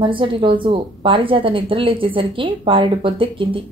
మరుసటి రోజు పారిజాత నిద్రలేచేసరికి పారెడు పొద్దెక్కింది.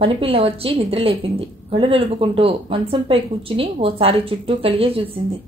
పనిపిల్ల వచ్చి నిద్రలేపింది. కళ్ళు నిలుపుకుంటూ మంచంపై కూర్చుని ఓసారి చుట్టూ కలిగే చూసింది.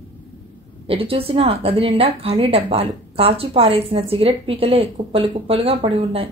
ఎటు చూసినా గది నిండా ఖాళీ డబ్బాలు, కాల్చి పారేసిన సిగరెట్ పీకలే కుప్పలు కుప్పలుగా పడి ఉన్నాయి.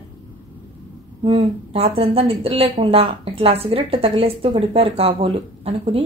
రాత్రంతా నిద్ర లేకుండా ఇట్లా సిగరెట్లు తగిలేస్తూ గడిపారు కాబోలు అనుకుని,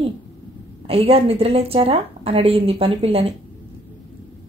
అయ్యగారు నిద్రలేచారా అని అడిగింది పనిపిల్లని.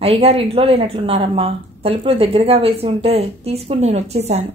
అయ్యగారు ఇంట్లో లేనట్లున్నారమ్మా, తలుపులు దగ్గరగా వేసి ఉంటే తీసుకుని నేను వచ్చేశాను.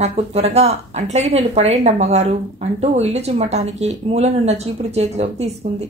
నాకు త్వరగా అంట్లకి నేను పడేయండి అమ్మగారు అంటూ ఇల్లు చిమ్మటానికి మూలనున్న చీపురు చేతిలోకి తీసుకుంది.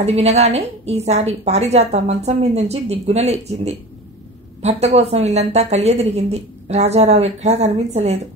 అది వినగానే ఈసారి పారిజాత మంచం మీద నుంచి దిగ్గున లేచింది. భర్త కోసం ఇల్లంతా కలియదిరిగింది. రాజారావు ఎక్కడా కనిపించలేదు.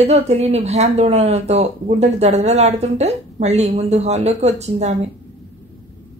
ఏదో తెలియని భయాందోళనలతో గుండెలు దడదడలాడుతుంటే మళ్ళీ ముందు హాల్లోకి వచ్చింది ఆమె.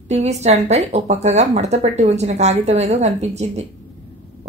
టీవీ స్టాండ్పై ఓ పక్కగా మడత పెట్టి ఉంచిన కాగితం ఏదో కనిపించింది.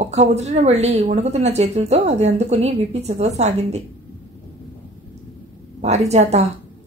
ఒక్క ఉదుటిన వెళ్ళి వణుకుతున్న చేతులతో అది అందుకుని విప్పి చదవసాగింది. పారిజాత,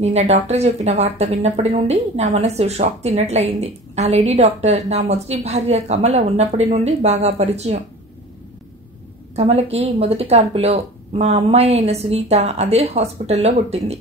నిన్న డాక్టర్ చెప్పిన వార్త విన్నప్పటి నుండి నా మనసు షాక్ తిన్నట్లయింది. ఆ లేడీ డాక్టర్ నా మొదటి భార్య కమల ఉన్నప్పటి నుండి బాగా పరిచయం. కమలకి మొదటి కాన్పులో మా అమ్మాయి అయిన సునీత అదే హాస్పిటల్లో పుట్టింది.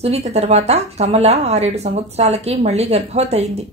సునీత తర్వాత కమల 6-7 సంవత్సరాలకి మళ్లీ గర్భవతి అయింది.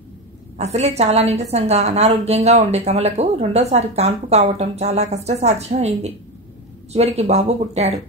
అసలే చాలా నీరసంగా అనారోగ్యంగా ఉండే కమలకు రెండోసారి కాన్పు కావటం చాలా కష్టసాధ్యం అయింది. చివరికి బాబు పుట్టాడు.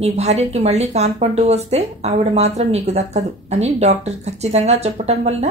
నీ భార్యకి మళ్లీ కాన్పంటూ వస్తే ఆవిడ మాత్రం నీకు దక్కదు అని డాక్టర్ ఖచ్చితంగా చెప్పటం వలన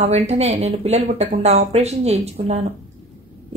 ఆ వెంటనే నేను పిల్లలు పుట్టకుండా ఆపరేషన్ చేయించుకున్నాను.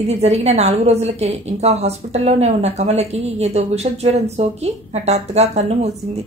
ఇది జరిగిన 4 రోజులకే ఇంకా హాస్పిటల్లోనే ఉన్న కమలకి ఏదో విషజ్వరం సోకి హఠాత్తుగా కన్ను మూసింది.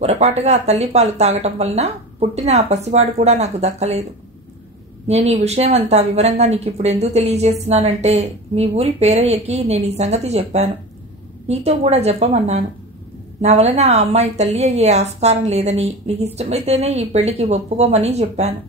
పొరపాటుగా తల్లిపాలు తాగటం వలన పుట్టిన ఆ పసివాడు కూడా నాకు దక్కలేదు. నేను ఈ విషయం అంతా వివరంగా నీకు ఇప్పుడు ఎందుకు తెలియజేస్తున్నానంటే, మీ ఊరి పేరయ్యకి నేను ఈ సంగతి చెప్పాను. నీతో కూడా చెప్పమన్నాను. నా వలన ఆ అమ్మాయి తల్లి అయ్యే ఆస్కారం లేదని, నీకు ఇష్టమైతేనే ఈ పెళ్లికి ఒప్పుకోమని చెప్పాను.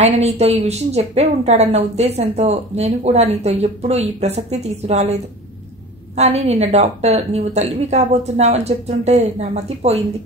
ఆయన నీతో ఈ విషయం చెప్పే ఉంటాడన్న ఉద్దేశంతో నేను కూడా నీతో ఎప్పుడూ ఈ ప్రసక్తి తీసుకురాలేదు. కానీ నిన్న డాక్టర్ నీవు తల్లివి కాబోతున్నావని చెప్తుంటే నా మతిపోయింది.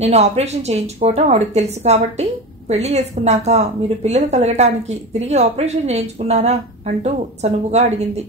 నేను ఆపరేషన్ చేయించుకోవటం ఆవిడకి తెలుసు కాబట్టి పెళ్లి చేసుకున్నాక మీరు పిల్లలు కలగటానికి తిరిగి ఆపరేషన్ చేయించుకున్నారా అంటూ చనువుగా అడిగింది.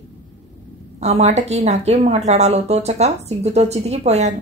ఆ మాటకి నాకేం మాట్లాడాలో తోచక సిగ్గుతో చితికిపోయాను.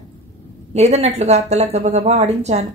లేదన్నట్లుగా తల గబగబా ఆడించాను.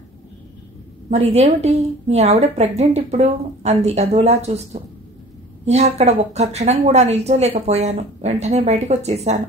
మరి ఇదేమిటి, మీ ఆవిడ ప్రెగ్నెంట్ ఇప్పుడు అంది అదోలా చూస్తూ. అక్కడ ఒక్క క్షణం కూడా నిల్చోలేకపోయాను. వెంటనే బయటకు వచ్చేశాను.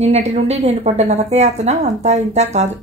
నిన్నటి నుండి నేను పడ్డ నరకయాతన అంతా ఇంతా కాదు.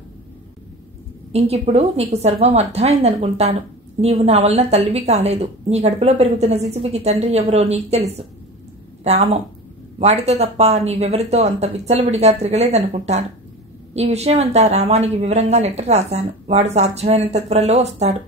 ఇంకిప్పుడు నీకు సర్వం అర్థమైందనుకుంటాను. నీవు నా వలన తల్లివి కాలేదు. నీ గడుపులో పెరుగుతున్న శిశువుకి తండ్రి ఎవరో నీకు తెలుసు. రామం. వాడితో తప్ప నీవెవరితో అంత విచ్చలవిడిగా తిరగలేదనుకుంటాను. ఈ విషయం అంతా రామానికి వివరంగా లెటర్ రాశాను. వాడు సాధ్యమైనంత త్వరలో వస్తాడు.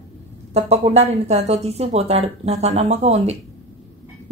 తప్పకుండా నిన్ను తనతో తీసుకుపోతాడు. నాకు ఆ నమ్మకం ఉంది.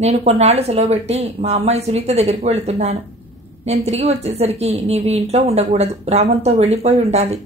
నేను కొన్నాళ్లు సెలవు పెట్టి మా అమ్మాయి సునీత దగ్గరికి వెళుతున్నాను. నేను తిరిగి వచ్చేసరికి నీవు ఇంట్లో ఉండకూడదు. రామంతో వెళ్ళిపోయి ఉండాలి.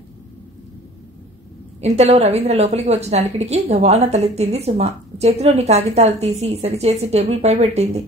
ఇంతలో రవీంద్ర లోపలికి వచ్చిన అలికిడికి గవాలన తలెత్తింది సుమ. చేతిలోని కాగితాలు తీసి సరిచేసి టేబుల్ పై పెట్టింది.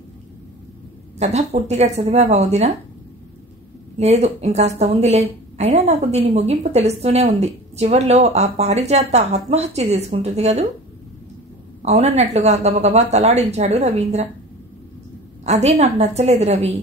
కథ పూర్తిగా చదివావా వదినా? లేదు, ఇంకాస్త ఉందిలే. అయినా నాకు దీని ముగింపు తెలుస్తూనే ఉంది. చివర్లో ఆ పారిజాత ఆత్మహత్య చేసుకుంటుంది కదూ? అవునన్నట్లుగా గబగబా తలాడించాడు రవీంద్ర. అదే నాకు నచ్చలేదు రవి.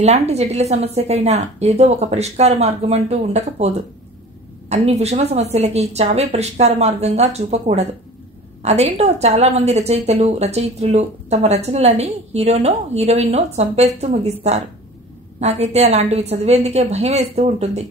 ఎలాంటి జటిల సమస్యకైనా ఏదో ఒక పరిష్కార మార్గం అంటూ ఉండకపోదు. అన్ని విషమ సమస్యలకి చావే పరిష్కార మార్గంగా చూపకూడదు. అదేంటో చాలా మంది రచయిత్రులు తమ రచనలని హీరోనో హీరోయిన్నో చంపేస్తూ ముగిస్తారు. నాకైతే అలాంటివి చదివేందుకే భయం వేస్తూ ఉంటుంది.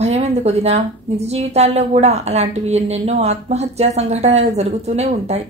భయం ఎందుకు వదినా? నిజ జీవితాల్లో కూడా అలాంటివి ఎన్నెన్నో ఆత్మహత్యా సంఘటనలు జరుగుతూనే ఉంటాయి.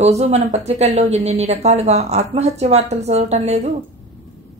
రోజు మనం పత్రికల్లో ఎన్నెన్ని రకాలుగా ఆత్మహత్య వార్తలు చదవటం లేదు?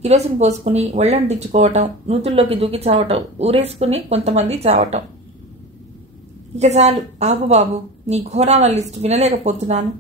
కిరోసిన్ పోసుకుని ఒళ్ళంటించుకోవటం, నూతుల్లోకి దూకి చావటం, ఊరేసుకుని కొంతమంది చావటం. ఇక చాలు ఆపు బాబు, నీ ఘోరాల లిస్టు వినలేకపోతున్నాను.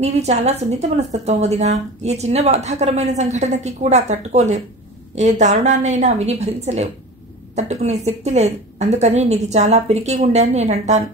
నీది చాలా సున్నిత మనస్తత్వం వదినా. ఏ చిన్న బాధాకరమైన సంఘటనకి కూడా తట్టుకోలేవు. ఏ దారుణాన్నైనా విని భరించలేవు. తట్టుకునే శక్తి లేదు. అందుకని నీది చాలా పిరికి గుండె అని నేనంటాను.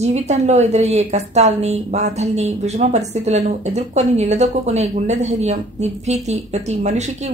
జీవితంలో ఎదురయ్యే కష్టాల్ని, బాధల్ని, విషమ పరిస్థితులను ఎదుర్కొని నిలదొక్కునే గుండె ధైర్యం, నిర్భీతి ప్రతి మనిషికి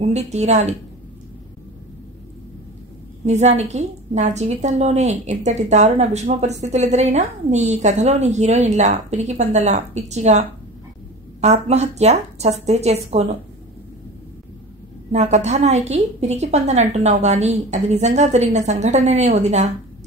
ఉండి తీరాలి. నిజానికి నా జీవితంలోనే ఎంతటి దారుణ విషమ పరిస్థితులు ఎదురైనా నీ ఈ కథలోని హీరోయిన్లా పిరికి పందలా పిచ్చిగా ఆత్మహత్య చస్తే చేసుకోను. నా కథానాయికి పిరికి పందనంటున్నావు గాని అది నిజంగా జరిగిన సంఘటననే వదినా.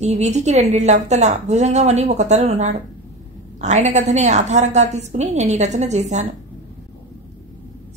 ఈ వీధికి 2 ఇళ్ల అవతల భుజంగం అని ఒకతనున్నాడు. ఆయన కథనే ఆధారంగా తీసుకుని నేను ఈ రచన చేశాను.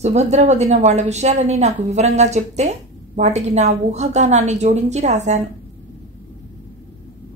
సుభద్ర వదిన వాళ్ళ విషయాలని నాకు వివరంగా చెప్తే వాటికి నా ఊహాగానాన్ని జోడించి రాశాను.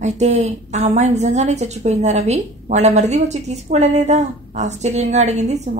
అయితే ఆ అమ్మాయి నిజంగానే చచ్చిపోయిందా రవి? వాళ్ళ మరిది వచ్చి తీసుకువెళ్ళలేదా? ఆశ్చర్యంగా అడిగింది సుమ.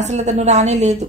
అసలు అతను రానే లేదు.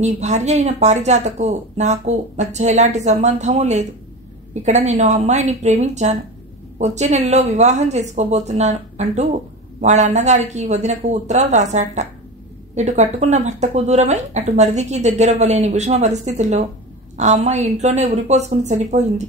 నీ భార్య అయిన పారిజాతకు నాకు మధ్య ఎలాంటి సంబంధమూ లేదు. ఇక్కడ నేను ఆ అమ్మాయిని ప్రేమించాను, వచ్చే నెలలో వివాహం చేసుకోబోతున్నాను అంటూ వాళ్ళ అన్నగారికి వదినకు ఉత్తరాలు రాశాట. ఇటు కట్టుకున్న భర్తకు దూరమై అటు మరిదికి దగ్గరవ్వలేని విషమ పరిస్థితుల్లో ఆ అమ్మాయి ఇంట్లోనే ఉరిపోసుకుని చనిపోయింది.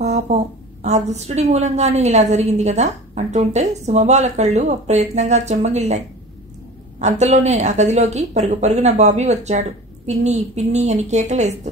పాపం, ఆ దుష్టుడి మూలంగానే ఇలా జరిగింది కదా అంటుంటే సుమబాల కళ్ళు అప్రయత్నంగా చెమ్మగిల్లాయి. అంతలోనే ఆ గదిలోకి పరుగు పరుగున బాబీ వచ్చాడు, పిన్ని పిన్ని అని కేకలేస్తూ.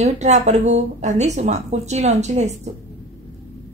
ఏమిట్రా పరుగు అంది సుమ కుర్చీలోంచి లేస్తూ.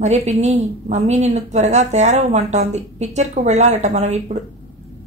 మరే పిన్ని, మమ్మీ నిన్ను త్వరగా తయారవ్వమంటోంది. పిక్చర్కు వెళ్ళాలట మనం ఇప్పుడు,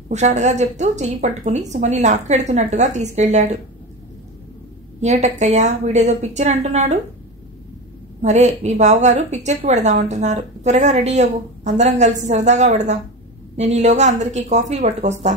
హుషారుగా చెప్తూ చెయ్యి పట్టుకుని సుమని లాక్కెడుతున్నట్టుగా తీసుకెళ్లాడు. ఏటక్కయ్యా, వీడేదో పిక్చర్ అంటున్నాడు. మరే మీ బావగారు పిక్చర్కి వెడదామంటున్నారు. త్వరగా రెడీ అవ్వు, అందరం కలిసి సరదాగా వెడదాం. నేను ఈలోగా అందరికీ కాఫీలు పట్టుకొస్తా.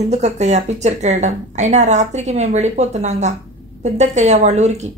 ఎందుకక్కయ్యా పిక్చర్కి వెళ్ళడం? అయినా రాత్రికి మేము వెళ్ళిపోతున్నాంగా పెద్దక్కయ్య వాళ్ళ ఊరికి.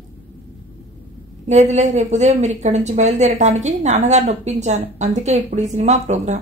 లేదులే, రేపు ఉదయం మీరు ఇక్కడి నుంచి బయలుదేరటానికి నాన్నగారిని ఒప్పించాను. అందుకే ఇప్పుడు ఈ సినిమా ప్రోగ్రాం.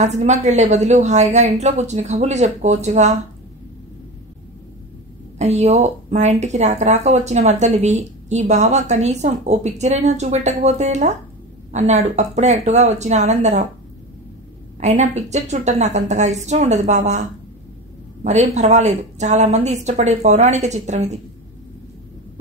ఆ సినిమాకి వెళ్లే బదులు హాయిగా ఇంట్లో కూర్చుని కబుర్లు చెప్పుకోవచ్చుగా. అయ్యో, మా ఇంటికి రాక వచ్చిన మద్దలివి. ఈ బావ కనీసం ఓ పిక్చర్ అయినా చూపెట్టకపోతే ఎలా అన్నాడు అప్పుడే అటుగా వచ్చిన ఆనందరావు. అయినా పిక్చర్ చూడటం నాకంతగా ఇష్టం ఉండదు బావా. మరేం పర్వాలేదు, చాలా మంది ఇష్టపడే పౌరాణిక చిత్రం ఇది.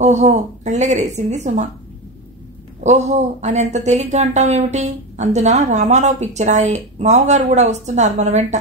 ఓహో, కళ్ళెగరేసింది సుమ. ఓహో అని ఎంత తేలిగ్గా అంటామేమిటి? అందున రామారావు పిక్చరాయే. మామగారు కూడా వస్తున్నారు మన వెంట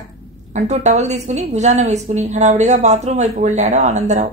అంటూ టవల్ తీసుకుని భుజాన వేసుకుని హడావిడిగా బాత్రూం వైపు వెళ్ళాడు ఆనందరావు.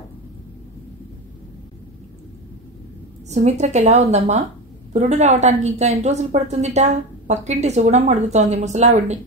సుమిత్రకి ఎలా ఉందమ్మా? పురుడు రావటానికి ఇంకా ఎన్ని రోజులు పడుతుందిట? పక్కింటి సుగుణం అడుగుతోంది ముసలావిడ్ని.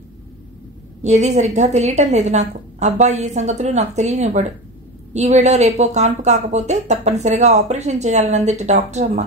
ఏదీ సరిగ్గా తెలియటం లేదు నాకు. అబ్బాయి ఈ సంగతులు నాకు తెలియనివ్వడు. ఈవేళో రేపో కాన్పు కాకపోతే తప్పనిసరిగా ఆపరేషన్ చేయాలనందిట డాక్టర్ అమ్మ.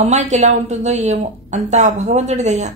అమ్మాయికి ఎలా ఉంటుందో ఏమో, అంతా భగవంతుడిదయ్యా.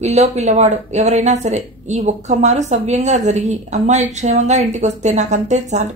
పిల్లో పిల్లవాడు ఎవరైనా సరే ఈ ఒక్కమారు సవ్యంగా జరిగి అమ్మాయి క్షేమంగా ఇంటికి వస్తే నాకంతే చాలు.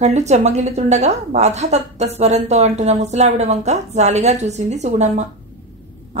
కళ్ళు చెమ్మగిల్లుతుండగా బాధాతప్త స్వరంతో అంటున్న ముసలావిడ వంక జాలిగా చూసింది సుగుణమ్మ.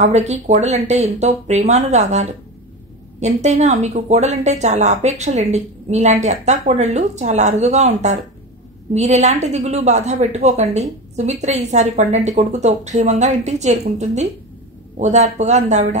ఆవిడకి కోడలంటే ఎంతో ప్రేమానురాగాలు. ఎంతైనా మీకు కోడలంటే చాలా అపేక్షలండి. మీలాంటి అత్తా కోడళ్ళు చాలా అరుదుగా ఉంటారు. మీరెలాంటి దిగులు బాధ పెట్టుకోకండి. సుమిత్ర ఈసారి పండంటి కొడుకుతో క్షేమంగా ఇంటికి చేరుకుంటుంది ఓదార్పుగా అందావిడ.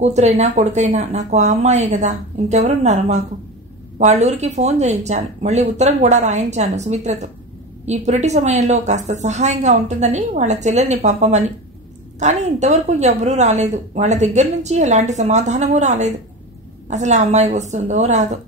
కూతురైనా కొడుకైనా నాకు ఆ అమ్మాయే కదా, ఇంకెవరున్నారు మాకు? వాళ్ళూరికి ఫోన్ చేయించాను, మళ్ళీ ఉత్తరం కూడా రాయించాను సుమిత్రతో. ఈ పురిటి సమయంలో కాస్త సహాయంగా ఉంటుందని వాళ్ళ చెల్లెల్ని పంపమని. కానీ ఇంతవరకు ఎవరూ రాలేదు. వాళ్ళ దగ్గర నుంచి ఎలాంటి సమాధానమూ రాలేదు. అసలు ఆ అమ్మాయి వస్తుందో రాదో.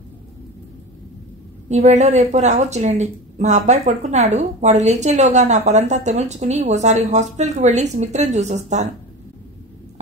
ఈవేళ రేపో రావచ్చులేండి. మా అబ్బాయి పడుకున్నాడు. వాడు లేచేలోగా నా పనంతా తెముల్చుకుని ఓసారి హాస్పిటల్కి వెళ్ళి సుమిత్రను చూసొస్తాను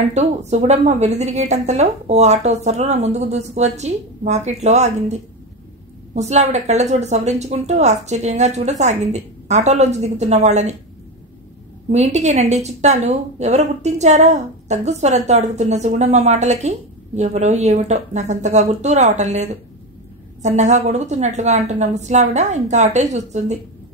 అంటూ సుగుడమ్మ వెలుదిరిగేటంతలో ఓ ఆటో సర్రున ముందుకు దూసుకువచ్చి వాకిట్లో ఆగింది. ముసలావిడ కళ్ళజోడు సవరించుకుంటూ ఆశ్చర్యంగా చూడసాగింది ఆటోలోంచి దిగుతున్న వాళ్ళని. మీ ఇంటికేనండి చుట్టాలు? ఎవరో గుర్తించారా? తగ్గు స్వరంతో అడుగుతున్న సుగుణమ్మ మాటలకి ఎవరో ఏమిటో నాకంతగా గుర్తు రావటం లేదు. సన్నగా గొడుగుతున్నట్లుగా అంటున్న ముసలావిడ ఇంకా అటే చూస్తుంది.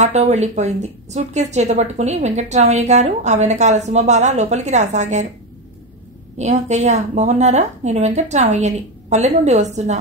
ఆటో వెళ్ళిపోయింది. సూట్ కేసు చేతబట్టుకుని వెంకట్రామయ్య గారు ఆ వెనకాల సుమబాల లోపలికి రాసాగారు. ఏమక్కయ్యా, బాగున్నారా? నేను వెంకట్రామయ్యని, పల్లె నుండి వస్తున్నా.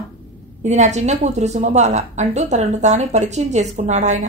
ఇది నా చిన్న కూతురు సుమబాల అంటూ తనను తానే పరిచయం చేసుకున్నాడు ఆయన.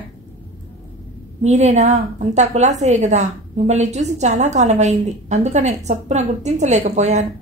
మీరేనా? అంతా కులాసయ్యే కదా. మిమ్మల్ని చూసి చాలా కాలం అయింది, అందుకనే చప్పున గుర్తించలేకపోయాను.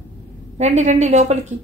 రండి రండి లోపలికి.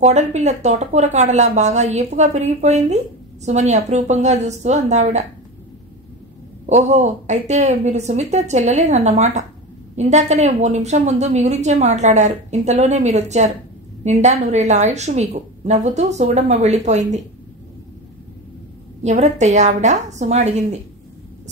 కోడలి పిల్ల తోటకూర కాడలా బాగా ఏపుగా పెరిగిపోయింది సుమని అపురూపంగా చూస్తూ అందావిడ. ఓహో, అయితే మీరు సుమిత్ర చెల్లలేనన్నమాట. ఇందాకనే 3 నిమిషం ముందు మీ గురించే మాట్లాడారు. ఇంతలోనే మీరొచ్చారు. నిండా 100 ఏళ్ల ఆయుష్ మీకు. నవ్వుతూ సుగుడమ్మ వెళ్ళిపోయింది. ఎవరత్తయ్యా ఆవిడ? సుమ అడిగింది.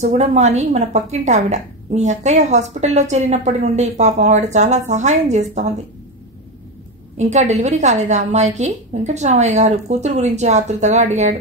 సుగుడమ్మ అని మన పక్కింటి ఆవిడ. మీ అక్కయ్య హాస్పిటల్లో చేరినప్పటి నుండి పాపం ఆవిడ చాలా సహాయం చేస్తోంది. ఇంకా డెలివరీ కాలేదా అమ్మాయికి? వెంకటరామయ్య గారు కూతురు గురించి ఆతృతగా అడిగాడు.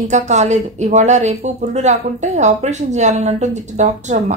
ఇంకా కాలేదు. ఇవాళ రేపు పురుడు రాకుంటే ఆపరేషన్ చేయాలని అంటుంది డాక్టర్ అమ్మ.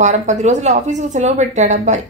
వారం 10 రోజులు ఆఫీసుకు సెలవు పెట్టాడు అబ్బాయి.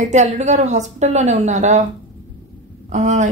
అయితే అల్లుడు గారు హాస్పిటల్లోనే ఉన్నారా?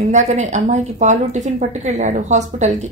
ఇందాకనే అమ్మాయికి పాలు టిఫిన్ పట్టుకెళ్ళాడు హాస్పిటల్కి.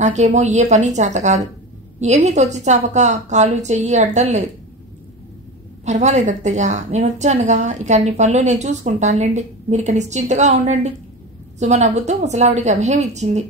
నాకేమో ఏ పని చేత కాదు. ఏమీ తొచ్చి చాపక కాలు చెయ్యి అడ్డం లేదు. పర్వాలేదు అత్తయ్య, నేను వచ్చానుగా, ఇక అన్ని పనులు నేను చూసుకుంటానులేండి, మీరు ఇక నిశ్చింతగా ఉండండి. సుమ నవ్వుతూ ముసలావిడికి అభయం ఇచ్చింది.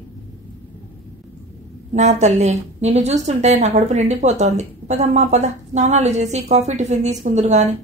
నా తల్లి, నిన్ను చూస్తుంటే నా కడుపు నిండిపోతోంది. పదమ్మా పద, స్నానాలు చేసి కాఫీ టిఫిన్ తీసుకుందురు గాని.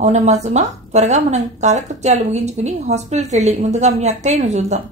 అవునమ్మా సుమ, త్వరగా మనం కాలకృత్యాలు ముగించుకుని హాస్పిటల్కి వెళ్ళి ముందుగా మీ అక్కయ్యను చూద్దాం.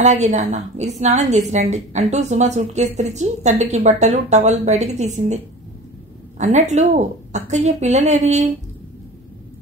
అలాగే నాన్న, మీరు స్నానం చేసి రండి అంటూ సుమ సూట్ కేసు తెరిచి తండ్రికి బట్టలు టవల్ బయటికి తీసింది. అన్నట్లు అక్కయ్య పిల్లలేరి?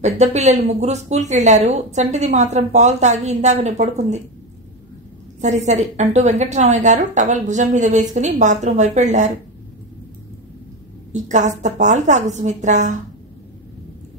పెద్ద పిల్లలు 3 స్కూల్కి వెళ్లారు. చంటిది మాత్రం పాలు తాగి ఇందాకనే పడుకుంది. సరే సరే అంటూ వెంకటరామయ్య గారు టవల్ భుజం మీద వేసుకుని బాత్రూమ్ వైపు వెళ్లారు. ఈ కాస్త పాలు తాగు సుమిత్ర.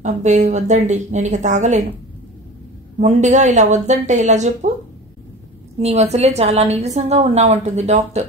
అబ్బే వద్దండి, నేను ఇక తాగలేను. మొండిగా ఇలా వద్దంటే ఇలా చెప్పు. నీ అసలే చాలా నీరసంగా ఉన్నావంటుంది డాక్టర్.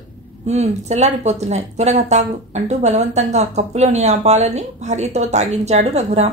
చల్లారిపోతున్నాయి, త్వరగా తాగు అంటూ బలవంతంగా కప్పులోని ఆ పాలని భార్యతో తాగించాడు రఘురాం.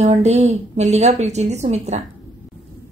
ఏమండి, మెల్లిగా పిలిచింది సుమిత్ర.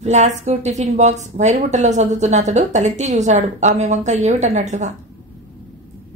ఫ్లాస్క్, టిఫిన్ బాక్స్ వైరుబుట్టలో సర్దుతున్న అతడు తలెత్తి చూశాడు ఆమె వంక ఏమిటన్నట్లుగా.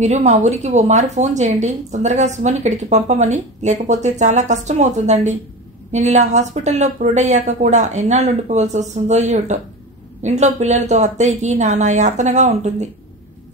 మీరు మా ఊరికి ఓ మారు ఫోన్ చేయండి, తొందరగా సుమని ఇక్కడికి పంపమని, లేకపోతే చాలా కష్టం అవుతుందండి. నేను ఇలా హాస్పిటల్లో పురుడయ్యాక కూడా ఎన్నాళ్ళు ఉండిపోవలసి వస్తుందో ఏమిటో. ఇంట్లో పిల్లలతో అత్తయ్యకి నానా యాతనగా ఉంటుంది.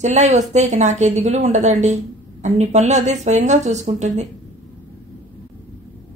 చెల్లాయి వస్తే ఇక నాకే దిగులు ఉండదండి. అన్ని పనులు అదే స్వయంగా చూసుకుంటుంది.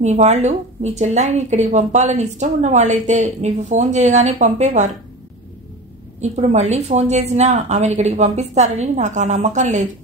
మీ వాళ్ళు మీ చెల్లాయిని ఇక్కడికి పంపాలని ఇష్టం ఉన్న వాళ్ళైతే నీకు ఫోన్ చేయగానే పంపేవారు. ఇప్పుడు మళ్ళీ ఫోన్ చేసినా ఆమెను ఇక్కడికి పంపిస్తారని నాకు ఆ నమ్మకం లేదు.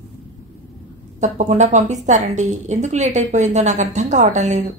తప్పకుండా పంపిస్తారండి. ఎందుకు లేట్ అయిపోయిందో నాకు అర్థం కావటం లేదు.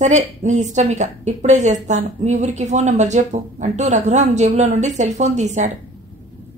సరే, నీ ఇష్టం, ఇక ఇప్పుడే చేస్తాను. మీ ఊరికి ఫోన్ నెంబర్ చెప్పు అంటూ రఘురాం జేబులో నుండి సెల్ ఫోన్ తీశాడు.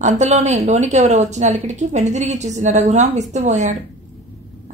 అంతలోనే లోనికి ఎవరో వచ్చిన అలికిడికి వెనుదిరిగి చూసిన రఘురాం విస్తుపోయాడు.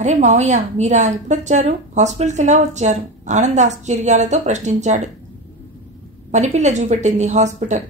అరే మావయ్య, మీరా? ఎప్పుడొచ్చారు? హాస్పిటల్కి ఎలా వచ్చారు? ఆనంద ఆశ్చర్యాలతో ప్రశ్నించాడు. పనిపిల్ల చూపెట్టింది హాస్పిటల్.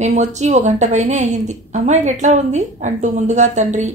మేము వచ్చి 1 గంట పైనే అయ్యింది. అమ్మాయికి ఎట్లా ఉంది అంటూ ముందుగా తండ్రి,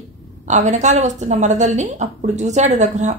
ఆ వెనకాల వస్తున్న మరదల్ని అప్పుడు చూశాడు రఘురాం.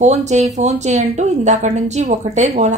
ఫోన్ చేయి అంటూ ఇందాకటి నుంచి ఒకటే గోల.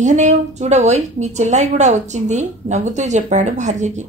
ఇహనేం చూడబోయ్, మీ చెల్లాయి కూడా వచ్చింది నవ్వుతూ చెప్పాడు భార్యకి.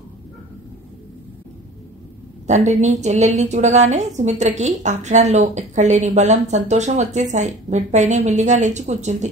తండ్రిని చెల్లెల్ని చూడగానే సుమిత్రకి ఆ క్షణంలో ఎక్కడలేని బలం, సంతోషం వచ్చేశాయి. బెడ్ పైనే మెల్లిగా లేచి కూర్చుంది.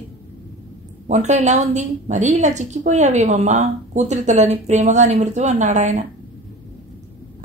ఒంట్లో ఎలా ఉంది? మరీ ఇలా చిక్కిపోయావేమమ్మా, కూతురి తలని ప్రేమగా నిమురుతూ అన్నాడాయన.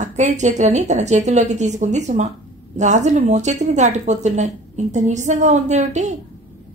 అక్కయ్య చేతులని తన చేతుల్లోకి తీసుకుంది సుమ. గాజులు మోచేతిని దాటిపోతున్నాయి. ఇంత నీరసంగా ఉందేమిటి?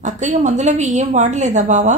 అక్కయ్య మందులవి ఏం వాడలేదా బావా?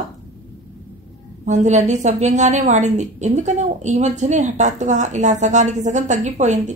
మందులన్నీ సవ్యంగానే వాడింది. ఎందుకనో ఈ మధ్యనే హఠాత్తుగా ఇలా సగానికి సగం తగ్గిపోయింది.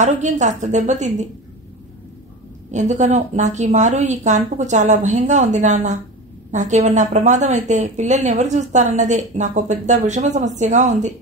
ఆరోగ్యం కాస్త దెబ్బతింది. ఎందుకనో నాకు ఈ మారు ఈ కాన్పుకు చాలా భయంగా ఉంది నాన్న. నాకేమన్నా ప్రమాదం అయితే పిల్లల్ని ఎవరు చూస్తారన్నదే నాకు పెద్ద విషమ సమస్యగా ఉంది.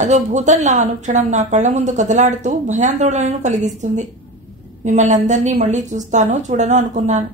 అదో భూతంలా అనుక్షణం నా కళ్ల ముందు కదలాడుతూ భయాందోళనను కలిగిస్తుంది. మిమ్మల్ని అందరినీ మళ్ళీ చూస్తానో చూడనో అనుకున్నాను.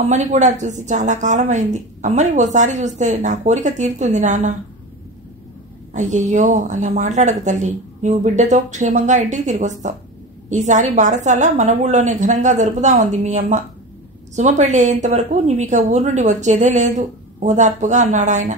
అమ్మని కూడా చూసి చాలా కాలం అయింది. అమ్మని ఓసారి చూస్తే నా కోరిక తీరుతుంది నాన్న. అయ్యయ్యో, అలా మాట్లాడకు తల్లి. నీవు బిడ్డతో క్షేమంగా ఇంటికి తిరిగి వస్తావు. ఈసారి బారసాల మన ఊళ్ళోనే ఘనంగా జరుపుదామంది మీ అమ్మ. సుమ పెళ్లి అయ్యేంత వరకు నీవిక ఊరు నుండి వచ్చేదే లేదు ఓదార్పుగా అన్నాడు ఆయన.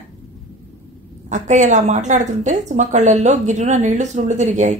అక్కయ్య అలా మాట్లాడుతుంటే సుమ కళ్ళల్లో గిర్రున నీళ్లు సురుళ్ళు తిరిగాయి.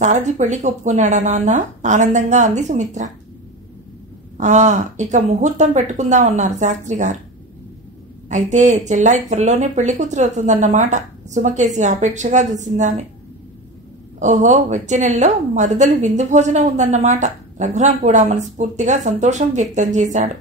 సారథి పెళ్లికి ఒప్పుకున్నాడా నాన్న? ఆనందంగా అంది సుమిత్ర. ఇక ముహూర్తం పెట్టుకుందామన్నారు శాస్త్రి గారు. అయితే చెల్లాయి త్వరలోనే పెళ్లి కూతురు అవుతుందన్నమాట. సుమకేసి ఆపేక్షగా చూసిందామె. ఓహో, వచ్చే నెలలో మరుదలి విందు భోజనం ఉందన్నమాట. రఘురాం కూడా మనస్ఫూర్తిగా సంతోషం వ్యక్తం చేశాడు.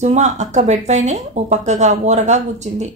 సుమ అక్క బెడ్ పైనే ఓ పక్కగా ఓరగా కూర్చుంది.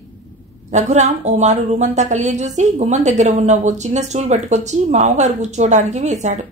రఘురాం ఓ మారు రూమంతా కలియజూసి గుమ్మం దగ్గర ఉన్న ఓ చిన్న స్టూల్ పట్టుకొచ్చి మామగారు కూర్చోవడానికి వేశాడు.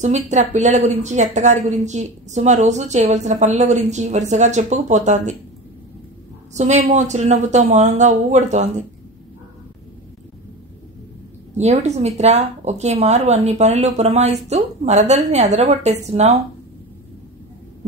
సుమిత్ర పిల్లల గురించి, అత్తగారి గురించి, సుమ రోజు చేయవలసిన పనుల గురించి వరుసగా చెప్పుకుపోతోంది. సుమేమో చిరునవ్వుతో మౌనంగా ఊగొడుతోంది. ఏమిటి సుమిత్ర, ఒకే మారు అన్ని పనులు పురమాయిస్తూ మరదలిని అదరగొట్టేస్తున్నావు?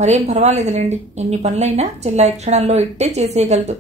మరేం పర్వాలేదులేండి, ఎన్ని పనులైనా చెల్లాయి క్షణంలో ఇట్టే చేసేయగలదు.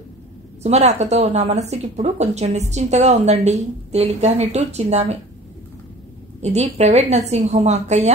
సుమరాకతో నా మనస్సుకిప్పుడు కొంచెం నిశ్చింతగా ఉందండి, తేలిగ్గా నిట్టూర్చిందామె. ఇది ప్రైవేట్ నర్సింగ్ హోమా అక్కయ్య?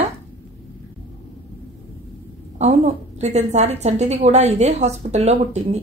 అవును, క్రితంసారి చంటిది కూడా ఇదే హాస్పిటల్లో పుట్టింది.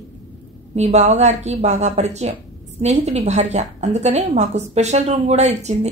మీ బావగారికి బాగా పరిచయం, స్నేహితుడి భార్య, అందుకనే మాకు స్పెషల్ రూమ్ కూడా ఇచ్చింది.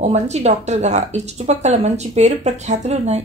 ఓ మంచి డాక్టర్గా ఈ చుట్టుపక్కల మంచి పేరు ప్రఖ్యాతులు ఉన్నాయి.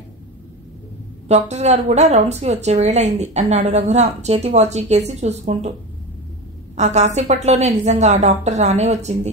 డాక్టర్ గారు కూడా రౌండ్స్కి వచ్చే వేళయింది అన్నాడు రఘురాం చేతి వాచి కేసి చూసుకుంటూ. ఆ కాసేపట్లోనే నిజంగా ఆ డాక్టర్ రానే వచ్చింది.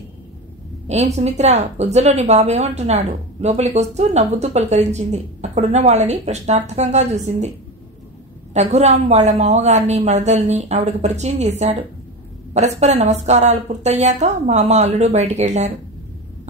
ఏం సుమిత్ర, బుజ్జలోని బాబేమంటున్నాడు? లోపలికి వస్తూ నవ్వుతూ పలకరించింది. అక్కడున్న వాళ్ళని ప్రశ్నార్థకంగా చూసింది. రఘురాం వాళ్ల మామగారిని మరదల్ని ఆవిడకు పరిచయం చేశాడు. పరస్పర నమస్కారాలు పూర్తయ్యాక మామ అల్లుడు బయటికెళ్లారు.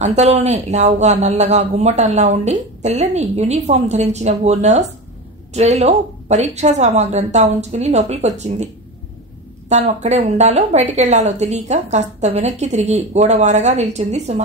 అంతలోనే లావుగా నల్లగా గుమ్మటంలా ఉండి తెల్లని యూనిఫామ్ ధరించిన ఓ నర్స్ ట్రేలో పరీక్షా సామాగ్రంతా ఉంచుకుని లోపలికి వచ్చింది. తాను అక్కడే ఉండాలో బయటికెళ్లాలో తెలియక కాస్త వెనక్కి తిరిగి గోడవారగా నిల్చుంది సుమ.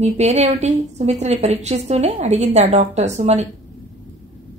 మీ పేరేమిటి? సుమిత్రని పరీక్షిస్తూనే అడిగింది ఆ డాక్టర్ సుమని.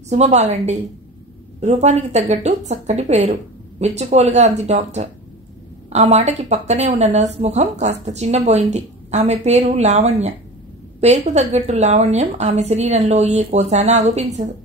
సుమబాలండి. రూపానికి తగ్గట్టు చక్కటి పేరు, మెచ్చుకోలుగా అంది డాక్టర్. ఆ మాటకి పక్కనే ఉన్న నర్స్ ముఖం కాస్త చిన్నబోయింది. ఆమె పేరు లావణ్య. పేరుకు తగ్గట్టు లావణ్యం ఆమె శరీరంలో ఏ కోసానా అగుపించదు.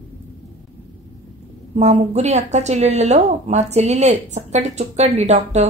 మా ముగ్గురి అక్క చెల్లెళ్లలో మా చెల్లిలే చక్కటి చుక్కండి డాక్టర్,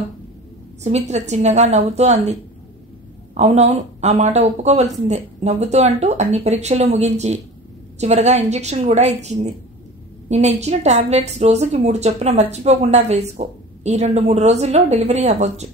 సుమిత్ర చిన్నగా నవ్వుతూ అంది. అవునవును, ఆ మాట ఒప్పుకోవలసిందే, నవ్వుతూ అంటూ అన్ని పరీక్షలు ముగించి చివరగా ఇంజెక్షన్ కూడా ఇచ్చింది. నిన్న ఇచ్చిన టాబ్లెట్స్ రోజుకి 3 చొప్పున మర్చిపోకుండా వేసుకో. ఈ 2-3 రోజుల్లో డెలివరీ అవ్వచ్చు,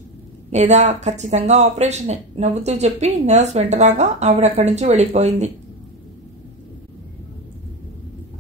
లేదా ఖచ్చితంగా ఆపరేషనే, నవ్వుతూ చెప్పి నర్స్ వెంటరాగా ఆవిడ అక్కడి నుంచి వెళ్ళిపోయింది.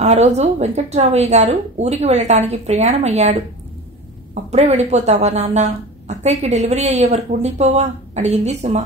ఆ రోజు వెంకట్రామయ్య గారు ఊరికి వెళ్ళటానికి ప్రయాణమయ్యాడు. అప్పుడే వెళ్ళిపోతావా నాన్న? అక్కయ్యకి డెలివరీ అయ్యే వరకు ఉండిపోవా? అడిగింది సుమ.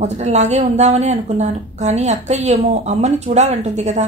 మొదటలాగే ఉందామని అనుకున్నాను, కానీ అక్కయ్య ఏమో అమ్మని చూడాలంటుంది కదా,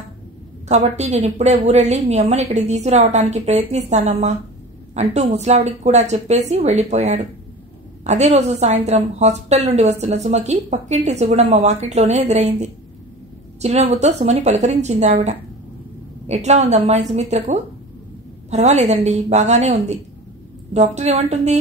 కాబట్టి నేను ఇప్పుడే ఊరెళ్ళి మీ అమ్మని ఇక్కడికి తీసుకురావటానికి ప్రయత్నిస్తానమ్మా అంటూ ముసలావిడికి కూడా చెప్పేసి వెళ్ళిపోయాడు. అదే రోజు సాయంత్రం హాస్పిటల్ నుండి వస్తున్న సుమకి పక్కింటి సుగుణమ్మ వాకిట్లోనే ఎదురైంది. చిరునవ్వుతో సుమని పలకరించింది ఆవిడ. ఎట్లా ఉందమ్మాయి సుమిత్రకు? పర్వాలేదండి, బాగానే ఉంది. డాక్టర్ ఏమంటుంది?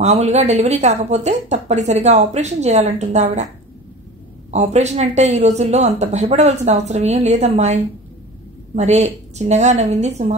మామూలుగా డెలివరీ కాకపోతే తప్పనిసరిగా ఆపరేషన్ చేయాలంటుంది ఆవిడ. ఆపరేషన్ అంటే ఈ రోజుల్లో అంత భయపడవలసిన అవసరం ఏం లేదమ్మాయి. మరే, చిన్నగా నవ్వింది సుమ.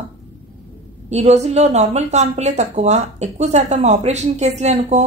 ఈ రోజుల్లో నార్మల్ కాన్పులే తక్కువ, ఎక్కువ శాతం ఆపరేషన్ కేసులే అనుకో.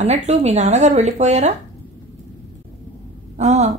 అన్నట్లు మీ నాన్నగారు వెళ్ళిపోయారా?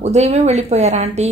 ఉదయమే వెళ్ళిపోయారా ఆంటీ?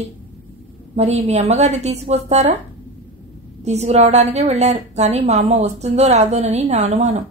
మరి మీ అమ్మగారిని తీసుకువస్తారా? తీసుకురావడానికే వెళ్ళారు, కానీ మా అమ్మ వస్తుందో రాదోనని నా అనుమానం.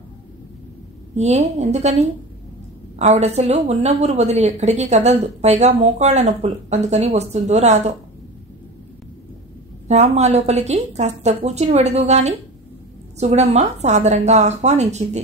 ఎందుకని? ఆవిడసలు ఉన్న ఊరు వదిలి ఎక్కడికి కదలదు, పైగా మోకాళ్ల నొప్పులు, అందుకని వస్తుందో రాదో. రామ్మా లోపలికి, కాస్త కూర్చుని వెడుదు గాని సుగుణమ్మ సాదరంగా ఆహ్వానించింది.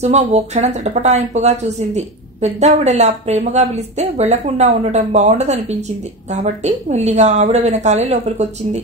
సుమ ఓ క్షణం తటపటాయింపుగా చూసింది. పెద్దావిడలా ప్రేమగా పిలిస్తే వెళ్లకుండా ఉండటం బాగుండదనిపించింది కాబట్టి మెల్లిగా ఆవిడ వెనకాలే లోపలికి వచ్చింది.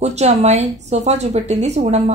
కూర్చో అమ్మాయి, సోఫా చూపెట్టింది సుగుణమ్మ.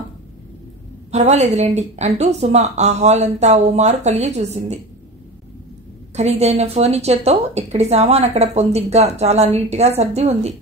పర్వాలేదులేండి అంటూ సుమ ఆ హాల్ అంతా ఓ మారు కలిగి చూసింది. ఖరీదైన ఫర్నిచర్తో ఎక్కడి సామాన్ అక్కడ పొందిగ్గా చాలా నీట్గా సర్ది ఉంది.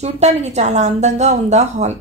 చూడటానికి చాలా అందంగా ఉందా హాల్.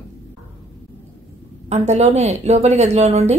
అంతలోనే లోపలి గదిలో నుండి,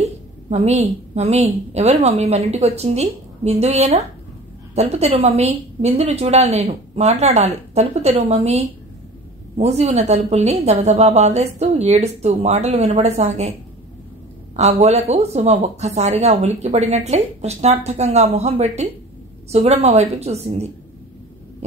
మమ్మీ మమ్మీ, ఎవరు మమ్మీ మన ఇంటికి వచ్చింది? బిందు ఏనా? తలుపు తెరువు మమ్మీ, బిందును చూడాలి, నేను మాట్లాడాలి, తలుపు తెరువు మమ్మీ. మూసి ఉన్న తలుపుల్ని దబదబా బాధేస్తూ ఏడుస్తూ మాటలు వినబడసాగాయి. ఆ గోలకు సుమ ఒక్కసారిగా ఉలిక్కిపడినట్లే ప్రశ్నార్థకంగా మొహం పెట్టి సుగుణమ్మ వైపు చూసింది.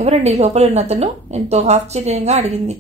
ఎవరండి లోపలున్నతను? ఎంతో ఆశ్చర్యంగా అడిగింది.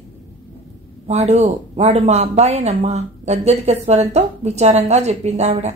వాడు మా అబ్బాయేనమ్మా, గద్గదిక స్వరంతో విచారంగా చెప్పింది ఆవిడ.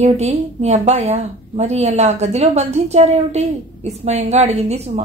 ఏమిటి, మీ అబ్బాయా? మరి అలా గదిలో బంధించారేమిటి? విస్మయంగా అడిగింది సుమ.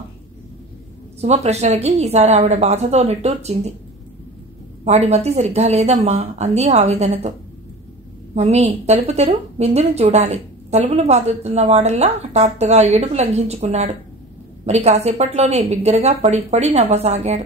సుమ ప్రశ్నలకి ఈసారి ఆవిడ బాధతో నిట్టూర్చింది. వాడి మతి సరిగ్గా లేదమ్మా అంది ఆవేదనతో. మమ్మీ, తలుపు తెరు, బిందుని చూడాలి. తలుపులు బాదుతున్న వాడల్లా హఠాత్తుగా ఏడుపు లంఘించుకున్నాడు. మరి కాసేపట్లోనే బిగ్గరగా పడి నవ్వసాగాడు.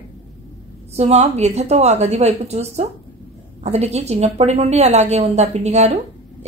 సుమ వ్యధతో ఆ గది వైపు చూస్తూ, అతడికి చిన్నప్పటి నుండి అలాగే ఉందా పిన్నిగారు?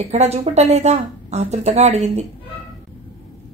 ఎక్కడా చూపట్టలేదా? ఆతృతగా అడిగింది.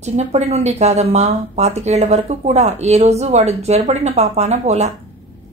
చిన్నప్పటి నుండి కాదమ్మా, 25 ఏళ్ల వరకు కూడా ఏ రోజు వాడు జ్వరపడిన పాపాన పోలా.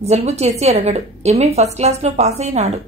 జలుబు చేసి ఎరగడు. ఎంఏ ఫస్ట్ క్లాస్లో పాస్ అయినాడు.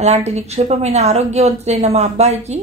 అలాంటి నిక్షేపమైన ఆరోగ్యవంతుడైన మా అబ్బాయికి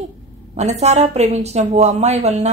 మనసారా ప్రేమించిన ఓ అమ్మాయి వలన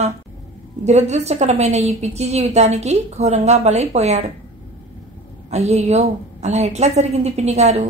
దురదృష్టకరమైన ఈ పిచ్చి జీవితానికి ఘోరంగా బలైపోయాడు. అయ్యయ్యో, అలా ఎట్లా జరిగింది పిన్నిగారు?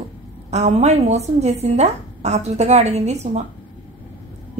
ఆ అమ్మాయి మోసం చేసిందా? ఆతృతగా అడిగింది సుమ.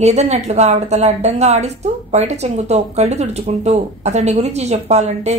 లేదన్నట్లుగా ఆవిడ తల అడ్డంగా ఆడిస్తూ బయట చెంగుతో కళ్ళు తుడుచుకుంటూ అతని గురించి చెప్పాలంటే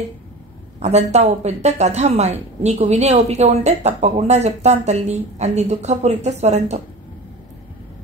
అదంతా ఓ పెద్ద కథ అమ్మాయి. నీకు వినే ఓపిక ఉంటే తప్పకుండా చెప్తాను తల్లి అంది దుఃఖపూరిత స్వరంతో.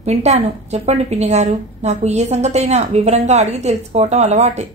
వింటాను, చెప్పండి పిన్నిగారు. నాకు ఏ సంగతైనా వివరంగా అడిగి తెలుసుకోవటం అలవాటే,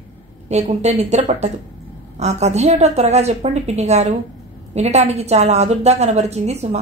లేకుంటే నిద్ర పట్టదు. ఆ కథ ఏమిటో త్వరగా చెప్పండి పిన్నిగారు. వినటానికి చాలా ఆదుర్దా కనబరిచింది సుమ.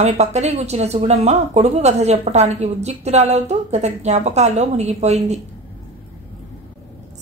ఆమె పక్కనే కూర్చున్న సుగుణమ్మ కొడుకు కథ చెప్పటానికి ఉద్యుక్తురాలవుతూ గత జ్ఞాపకాల్లో మునిగిపోయింది.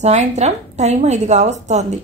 సాయంత్రం టైం 5 కావస్తోంది.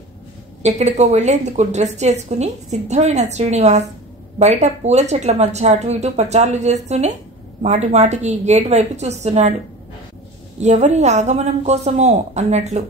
ఎక్కడికో వెళ్లేందుకు డ్రెస్ చేసుకుని సిద్ధమైన శ్రీనివాస్ బయట పూల చెట్ల మధ్య అటు ఇటు పచార్లు చేస్తూనే మాటి మాటికి గేట్ వైపు చూస్తున్నాడు. ఎవరి ఆగమనం కోసమో అన్నట్లు.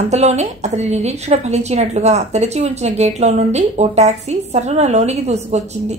అంతలోనే అతని నిరీక్షణ ఫలించినట్లుగా తెరచి ఉంచిన గేట్లో నుండి ఓ టాక్సీ సర్రున లోనికి దూసుకొచ్చింది.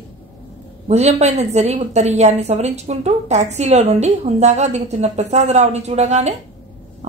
భుజం పైన జరీ ఉత్తరీయాన్ని సవరించుకుంటూ టాక్సీలో నుండి హుందాగా దిగుతున్న ప్రసాదరావుని చూడగానే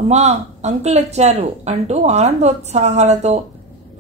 అమ్మా, అంకుల్ వచ్చారు అంటూ ఆనందోత్సాహాలతో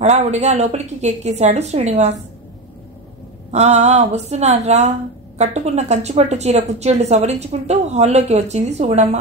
హడావుడిగా లోపలికి ఎక్కేశాడు శ్రీనివాస్. వస్తున్నాన్రా. కట్టుకున్న కంచిపట్టు చీర కుచ్చెళ్ళు సవరించుకుంటూ హాల్లోకి వచ్చింది సుగుణమ్మ.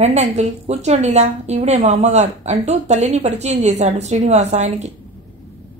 రండి అంకుల్, కూర్చోండి, ఇలా ఈవిడే మా అమ్మగారు అంటూ తల్లిని పరిచయం చేశాడు శ్రీనివాస్ ఆయనకి.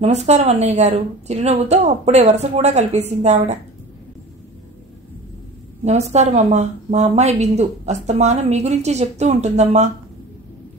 నమస్కారం అన్నయ్య గారు. చిరునవ్వుతో అప్పుడే వరుస కూడా కలిపేసింది ఆవిడ. నమస్కారం అమ్మా. మా అమ్మాయి బిందు అస్తమానం మీ గురించి చెప్తూ ఉంటుందమ్మా.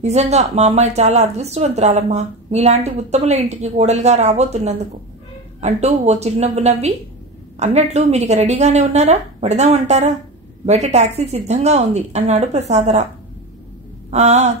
నిజంగా మా అమ్మాయి చాలా అదృష్టవంతురాలమ్మా, మీలాంటి ఉత్తముల ఇంటికి కోడలుగా రాబోతున్నందుకు అంటూ ఓ చిరునవ్వు నవ్వి, అన్నట్లు మీరిక రెడీగానే ఉన్నారా? పెడదామంటారా? బయట టాక్సీ సిద్ధంగా ఉంది అన్నాడు ప్రసాదరావు.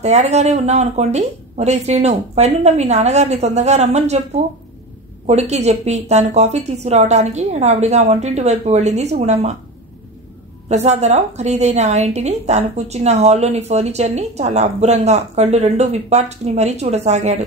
తయారుగానే ఉన్నామనుకోండి. ఒరే శ్రీను, పైనున్న మీ నాన్నగారిని తొందరగా రమ్మని చెప్పు. కొడుక్కి చెప్పి తాను కాఫీ తీసుకురావడానికి హడావిడిగా వంటింటి వైపు వెళ్ళింది సుగుణమ్మ. ప్రసాదరావు ఖరీదైన ఆ ఇంటిని, తాను కూర్చున్న హాల్లోని ఫర్నిచర్ని చాలా అబ్బురంగా కళ్ళు రెండూ విప్పార్చుకుని మరీ చూడసాగాడు.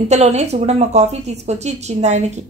ఇంతలోనే సుగుణమ్మ కాఫీ తీసుకొచ్చి ఇచ్చింది ఆయనకి.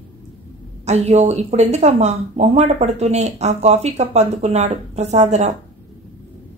అయ్యో, ఇప్పుడెందుకమ్మా? మొహమాట పడుతూనే ఆ కాఫీ కప్ అందుకున్నాడు ప్రసాదరావు.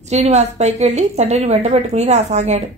శ్రీనివాస్ పైకెళ్లి తండ్రిని వెంటబెట్టుకుని రాసాగాడు.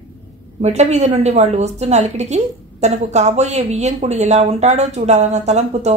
మెట్ల మీద నుండి వాళ్ళు వస్తున్న అలికిడికి తనకు కాబోయే వియ్యంకుడు ఎలా ఉంటాడో చూడాలన్న తలంపుతో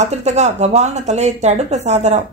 ఆతృతగా గబాలన తల ఎత్తాడు ప్రసాదరావు.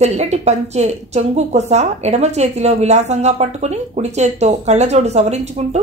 తెల్లటి పంచె, చెంగు కొస ఎడమ చేతిలో విలాసంగా పట్టుకుని కుడి చేత్తో కళ్ళజోడు సవరించుకుంటూ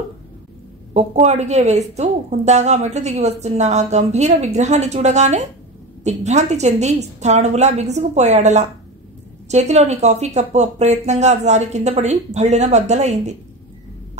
ఒక్కో అడుగే వేస్తూ హుందాగా మెట్లు దిగి వస్తున్న ఆ గంభీర విగ్రహాన్ని చూడగానే దిగ్భ్రాంతి చెంది స్థాణువులా బిగుసుకుపోయాడలా. చేతిలోని కాఫీ కప్పు అప్రయత్నంగా జారి కిందపడి భళ్ళున బద్దలైంది.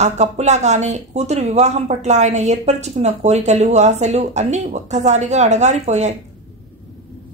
ఆ కప్పులాగానే కూతురు వివాహం పట్ల ఆయన ఏర్పరచుకున్న కోరికలు, ఆశలు అన్నీ ఒక్కసారిగా అడగారిపోయాయి.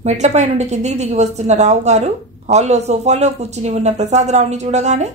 మెట్లపై నుండి కిందికి దిగి వస్తున్న రావుగారు హాల్లో సోఫాలో కూర్చుని ఉన్న ప్రసాదరావుని చూడగానే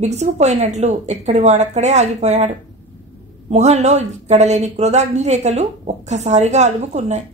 బిగుసుకుపోయినట్లు ఎక్కడి వాడక్కడే ఆగిపోయాడు. ముఖంలో ఇక్కడ లేని క్రోధాగ్నిరేఖలు ఒక్కసారిగా అలుముకున్నాయి.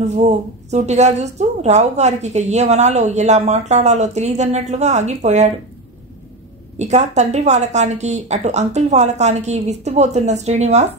నువ్వు సూటిగా చూస్తూ రావుగారికి ఇక ఏమనాలో ఎలా మాట్లాడాలో తెలియదన్నట్లుగా ఆగిపోయాడు. ఇక తండ్రి వాలకానికి అటు అంకుల్ వాలకానికి విస్తుపోతున్న శ్రీనివాస్,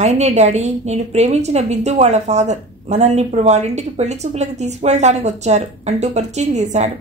ఆయనే డాడీ, నేను ప్రేమించిన బిందు వాళ్ళ ఫాదర్, మనల్ని ఇప్పుడు వాళ్ళింటికి పెళ్లి చూపులకు తీసుకువెళ్ళడానికి వచ్చారు అంటూ పరిచయం చేశాడు.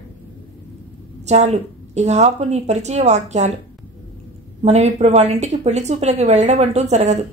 చాలు, ఇక ఆపు నీ పరిచయ వాక్యాలు. మనం ఇప్పుడు వాళ్ళింటికి పెళ్లి చూపులకి వెళ్ళడం అంటూ జరగదు.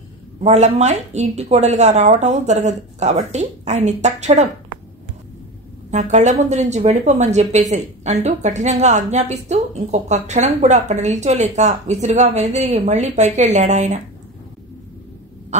వాళ్ళమ్మాయి ఈ ఇంటి కోడలుగా రావటం జరగదు. కాబట్టి ఆయన్ని తక్షణం నా కళ్ళ ముందు నుంచి వెళ్ళిపోమని చెప్పేశాయి అంటూ కఠినంగా ఆజ్ఞాపిస్తూ ఇంకొక క్షణం కూడా అక్కడ నిల్చోలేక విసురుగా వెనుదిరిగి మళ్లీ పైకెళ్లాడాయన.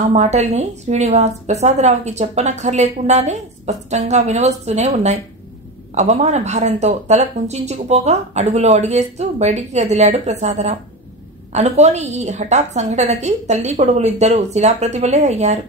ఆ మాటల్ని శ్రీనివాస్ ప్రసాదరావుకి చెప్పనక్కర్లేకుండానే స్పష్టంగా వినవస్తూనే ఉన్నాయి. అవమాన భారంతో తల కుంచుకుపోగా అడుగులో అడుగేస్తూ బయటికి కదిలాడు ప్రసాదరావు. అనుకోని ఈ హఠాత్ సంఘటనకి తల్లి కొడుకులు ఇద్దరూ శిలాప్రతిభలే అయ్యారు.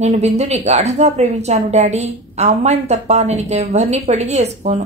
నేను బిందుని గాఢంగా ప్రేమించాను డాడీ. ఆ అమ్మాయిని తప్ప నేను ఎవరిని పెళ్లి చేసుకోను.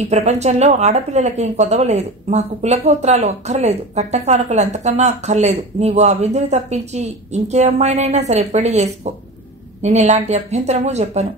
ఈ ప్రపంచంలో ఆడపిల్లలకేం కొదవలేదు. మాకు కులగోత్రాలు అక్కర్లేదు, కట్న కానుకలు అంతకన్నా అక్కర్లేదు. నీవు ఆ బిందుని తప్పించి ఇంకే అమ్మాయినైనా సరే పెళ్లి చేసుకో. నేను ఎలాంటి అభ్యంతరమూ చెప్పను.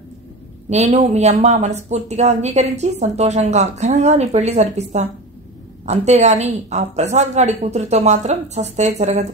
నేను మీ అమ్మ మనస్ఫూర్తిగా అంగీకరించి సంతోషంగా ఘనంగా నీ పెళ్లి జరిపిస్తాను. అంతేగాని ఆ ప్రసాద్ గాడి కూతురితో మాత్రం చస్తే జరగదు.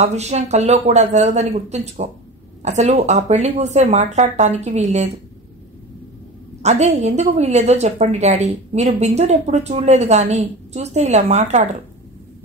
ఆ విషయం కల్లో కూడా జరగదని గుర్తుంచుకో. అసలు ఆ పెళ్లి కూసే మాట్లాడటానికి వీల్లేదు. అదే ఎందుకు వీల్లేదో చెప్పండి డాడీ. మీరు బిందుని ఎప్పుడు చూడలేదు కానీ చూస్తే ఇలా మాట్లాడరు.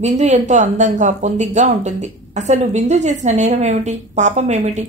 బిందు ఎంతో అందంగా పొందిగ్గా ఉంటుంది. అసలు బిందు చేసిన నేరం ఏమిటి, పాపం ఏమిటి?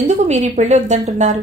ఎందుకు మీరు ఈ పెళ్లి వద్దంటున్నారు?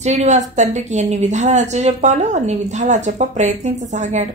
శ్రీనివాస్ తండ్రికి ఎన్ని విధాలా నచ్చజెప్పాలో అన్ని విధాలా ప్రయత్నించసాగాడు.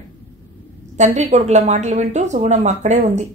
తండ్రి కొడుకుల మాటలు వింటూ సుగుణమ్మ అక్కడే ఉంది.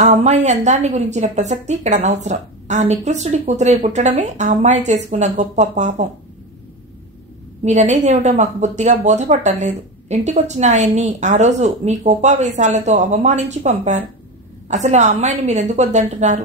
ఆ అమ్మాయి అందాన్ని గురించిన ప్రసక్తి ఇక్కడ అనవసరం. ఆ నికృష్టుడి కూతురై పుట్టడమే ఆ అమ్మాయి చేసుకున్న గొప్ప పాపం. మీరనేదేమిటో మాకు బొత్తిగా బోధపట్టం లేదు. ఇంటికొచ్చిన ఆయన్ని ఆ రోజు మీ కోపావేశాలతో అవమానించి పంపారు. అసలు ఆ అమ్మాయిని మీరెందుకు వద్దంటున్నారు?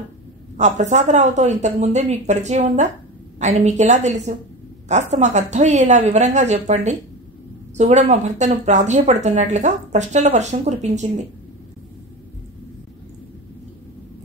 ఆ ప్రసాదరావుతో ఇంతకు ముందే మీకు పరిచయం ఉందా? ఆయన మీకెలా తెలుసు? కాస్త మాకు అర్థమయ్యేలా వివరంగా చెప్పండి. సుగుణమ్మ భర్తను ప్రాధేయపడుతున్నట్లుగా ప్రశ్నల వర్షం కురిపించింది.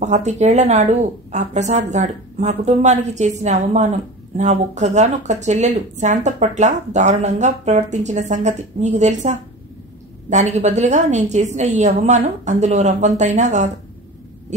25 ఏళ్ల నాడు ఆ ప్రసాద్ గాడు మా కుటుంబానికి చేసిన అవమానం, నా ఒక్కగానొక్క చెల్లెలు శాంత పట్ల దారుణంగా ప్రవర్తించిన సంగతి మీకు తెలుసా? దానికి బదులుగా నేను చేసిన ఈ అవమానం అందులో రవ్వంతైనా కాదు.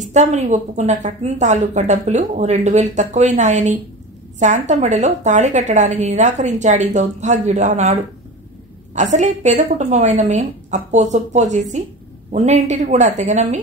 ఇస్తామని ఒప్పుకున్న కట్నం తాలూకా డబ్బులు 2000 తక్కువైనాయని శాంత మెడలో తాళి కట్టడానికి నిరాకరించాడు ఈ దౌర్భాగ్యుడు ఆనాడు. అసలే పేద కుటుంబమైన మేం అప్పో సొప్పో చేసి ఉన్న ఇంటిని కూడా తెగనమ్మి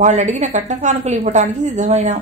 వాళ్ళు అడిగిన కట్న కానుకలు ఇవ్వటానికి సిద్ధమైనాం.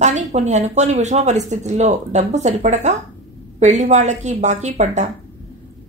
కానీ కొన్ని అనుకోని విషమ పరిస్థితుల్లో డబ్బు సరిపడక పెళ్లి వాళ్లకి బాకీ పడ్డాం.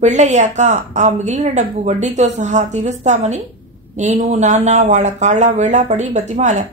పెళ్ళయ్యాక ఆ మిగిలిన డబ్బు వడ్డీతో సహా తీరుస్తామని నేను, నాన్న వాళ్ళ కాళ్ళ వేళా పడి బతిమాలా.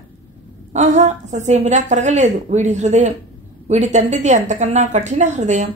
ఆహా, ససేమిరా కరగలేదు వీడి హృదయం. వీడి తండ్రిది అంతకన్నా కఠిన హృదయం.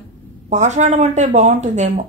పాషాణం అంటే బాగుంటుందేమో.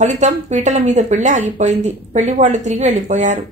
ఫలితం పీటల మీద పెళ్లి ఆగిపోయింది. పెళ్లి వాళ్ళు తిరిగి వెళ్ళిపోయారు.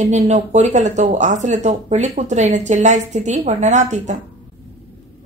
ఎన్నెన్నో కోరికలతో ఆశలతో పెళ్లి కూతురైన చెల్లాయి స్థితి వర్ణనాతీతం.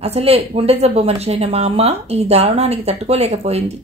అసలే గుండె జబ్బు మనిషి అయిన మా అమ్మ ఈ దారుణానికి తట్టుకోలేకపోయింది.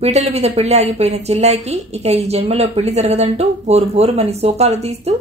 పీటల మీద పెళ్లి ఆగిపోయిన చెల్లాయికి ఇక ఈ జన్మలో పెళ్లి జరగదంటూ బోరు బోరుమని శోకాలు తీస్తూ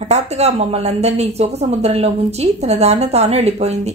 హఠాత్తుగా మమ్మల్ని అందరినీ శోక సముద్రంలో ముంచి తన దారిన తాను వెళ్ళిపోయింది.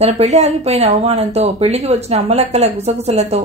తన పెళ్లి ఆగిపోయిన అవమానంతో, పెళ్లికి వచ్చిన అమ్మలక్కల గుసగుసలతో,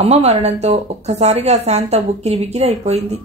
అమ్మ మరణంతో ఒక్కసారిగా శాంత ఉక్కిరి బిక్కిరి అయిపోయింది.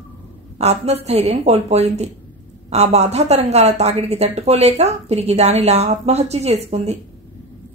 ఆత్మస్థైర్యం కోల్పోయింది. ఆ బాధా తరంగాల తాకిడికి తట్టుకోలేక పిరికి దానిలా ఆత్మహత్య చేసుకుంది.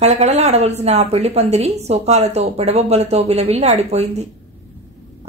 కళకళలాడవలసిన ఆ పెళ్లి పందిరి శోకాలతో పెడబొబ్బలతో విలవిల్లాడిపోయింది.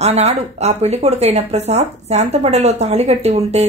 ఆనాడు ఆ పెళ్లి కొడుకైన ప్రసాద్ శాంతపడలో తాళికట్టి ఉంటే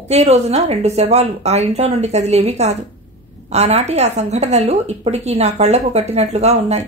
ఒకే రోజున 2 శవాలు ఆ ఇంట్లో నుండి కదిలేవి కాదు. ఆనాటి ఆ సంఘటనలు ఇప్పటికీ నా కళ్లకు కట్టినట్లుగా ఉన్నాయి.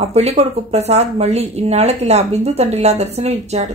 ఆ పెళ్లి కొడుకు ప్రసాద్ మళ్లీ ఇన్నాళ్లకిలా బిందు తండ్రిలా దర్శనమిచ్చాడు.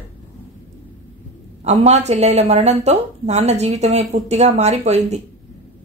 అమ్మా చెల్లెల మరణంతో నాన్న జీవితమే పూర్తిగా మారిపోయింది.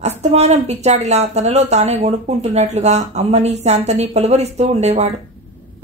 అస్తమానం పిచ్చాడిలా తనలో తానే గొణుక్కుంటున్నట్లుగా అమ్మని శాంతని పలువరిస్తూ ఉండేవాడు.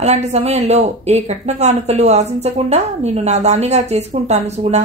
అలాంటి సమయంలో ఏ కట్న కానుకలు ఆశించకుండా నేను నా దానిగా చేసుకుంటాను సుగుణ.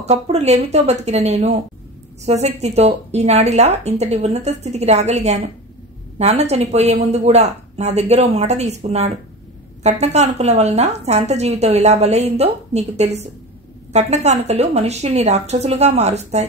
ఒకప్పుడు లేమితో బతికిన నేను స్వశక్తితో ఈనాడిలా ఇంతటి ఉన్నత స్థితికి రాగలిగాను. నాన్న చనిపోయే ముందు కూడా నా దగ్గర మాట తీసుకున్నాడు. కట్న కానుకల వలన శాంత జీవితం ఎలా బలయిందో నీకు తెలుసు. కట్న కానుకలు మనుష్యుల్ని రాక్షసులుగా మారుస్తాయి.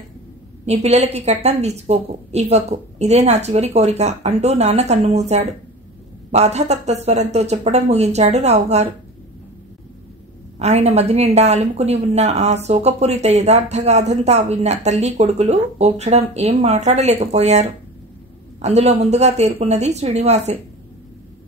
నీ పిల్లలకి కట్నం తీసుకోకు, ఇవ్వకు, ఇదే నా చివరి కోరిక అంటూ నాన్న కన్నుమూశాడు. బాధాతప్త స్వరంతో చెప్పడం ముగించాడు రావుగారు. ఆయన మది నిండా అలుముకుని ఉన్న ఆ శోకపూరిత యథార్థగాథంతా విన్న తల్లి కొడుకులు ఓ క్షణం ఏం మాట్లాడలేకపోయారు. అందులో ముందుగా తేరుకున్నది శ్రీనివాసే.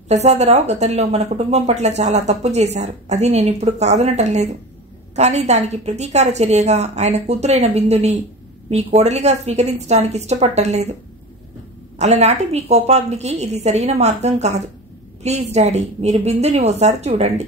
ప్రసాదరావు గతంలో మన కుటుంబం పట్ల చాలా తప్పు చేశారు. అది నేనిప్పుడు కాదనటం లేదు. కానీ దానికి ప్రతీకార చర్యగా ఆయన కూతురైన బిందుని మీ కోడలిగా స్వీకరించడానికి ఇష్టపడటం లేదు. అలనాటి మీ కోపాగ్నికి ఇది సరైన మార్గం కాదు. ప్లీజ్ డాడీ, మీరు బిందుని ఓసారి చూడండి.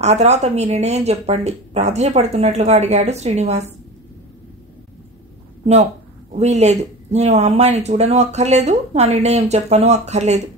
ఆ తర్వాత మీ నిర్ణయం చెప్పండి ప్రాధేయపడుతున్నట్లుగా అడిగాడు శ్రీనివాస్. నో, వీల్లేదు. నేను ఆ అమ్మాయిని చూడను అక్కర్లేదు, నా నిర్ణయం చెప్పను అక్కర్లేదు.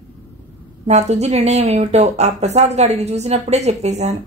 నా తుది నిర్ణయం ఏమిటో ఆ ప్రసాద్ గాడిని చూసినప్పుడే చెప్పేశాను.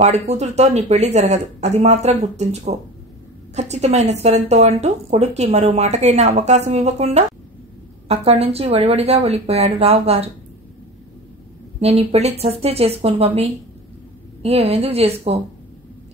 వాడి కూతురుతో నీ పెళ్లి జరగదు, అది మాత్రం గుర్తుంచుకో. ఖచ్చితమైన స్వరంతో అంటూ కొడుక్కి మరో మాటకైనా అవకాశం ఇవ్వకుండా అక్కడి నుంచి వడివడిగా వెళ్ళిపోయాడు రావుగారు. నేను ఈ పెళ్లి చస్తే చేసుకోను మమ్మీ. ఎందుకు చేసుకో?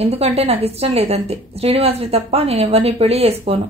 ఎందుకంటే నాకు ఇష్టం లేదంతే. శ్రీనివాసుని తప్ప నేను ఎవరిని పెళ్లి చేసుకోను.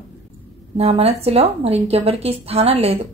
నా మనస్సులో మరి ఇంకెవరికీ స్థానం లేదు.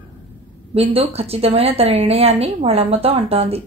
బిందు ఖచ్చితమైన తన నిర్ణయాన్ని వాళ్ళమ్మతో అంటోంది.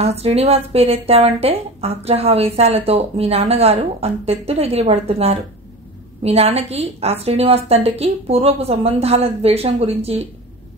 ఆ శ్రీనివాస్ పేరెత్తావంటే ఆగ్రహావేశాలతో మీ నాన్నగారు అంతెత్తున ఎగిరిపడుతున్నారు. మీ నాన్నకి ఆ శ్రీనివాస్ తండ్రికి పూర్వపు సంబంధాల ద్వేషం గురించి,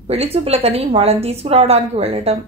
పెళ్లి చూపులకని వాళ్ళని తీసుకురావడానికి వెళ్ళటం,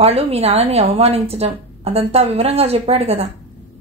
వాళ్ళు మీ నాన్నని అవమానించడం అదంతా వివరంగా చెప్పాడు కదా.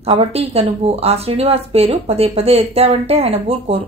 కాబట్టి ఇక నువ్వు ఆ శ్రీనివాస్ పేరు పదే పదే ఎత్తావంటే ఆయన ఊరుకోరు.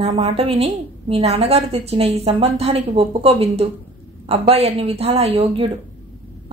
నా మాట విని మీ నాన్నగారు తెచ్చిన ఈ సంబంధానికి ఒప్పుకో బిందు. అబ్బాయి అన్ని విధాలా యోగ్యుడు.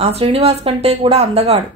ఆ శ్రీనివాస్ కంటే కూడా అందగాడు.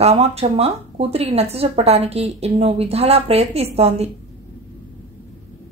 కామాక్షమ్మ కూతురికి నచ్చచెప్పటానికి ఎన్నో విధాలా ప్రయత్నిస్తోంది.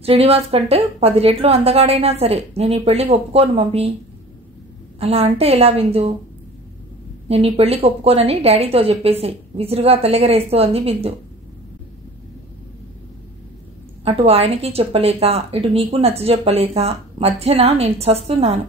శ్రీనివాస్ కంటే 10 రెట్లు అందగాడైనా సరే నేను ఈ పెళ్లికి ఒప్పుకోను మమ్మీ. అలా అంటే ఎలా బిందు? నేను ఈ పెళ్లికి ఒప్పుకోనని డాడీతో చెప్పేసాయి, విసురుగా తలెగరేస్తూ అంది బిందు. అటు ఆయనకి చెప్పలేక ఇటు నీకు నచ్చజెప్పలేక మధ్యన నేను చస్తున్నాను.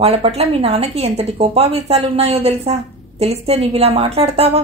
వాళ్ళ పట్ల మీ నాన్నకి ఎంతటి కోపావేశాలున్నాయో తెలుసా? తెలిస్తే నీవిలా మాట్లాడతావా?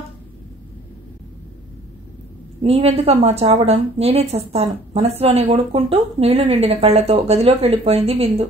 నీవెందుకమ్మా చావడం, నేనే చస్తాను మనసులోనే గొడుక్కుంటూ నీళ్లు నిండిన కళ్లతో గదిలోకి వెళ్ళిపోయింది బిందు.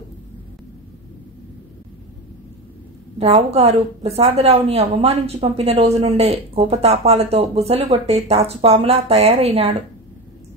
రావుగారు ప్రసాదరావుని అవమానించి పంపిన రోజు నుండే కోపతాపాలతో బుసలు కొట్టే తాచుపాములా తయారైనాడు.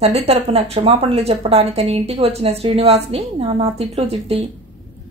తండ్రి తరపున క్షమాపణలు చెప్పడానికని ఇంటికి వచ్చిన శ్రీనివాస్ని నానా తిట్లు తిట్టి,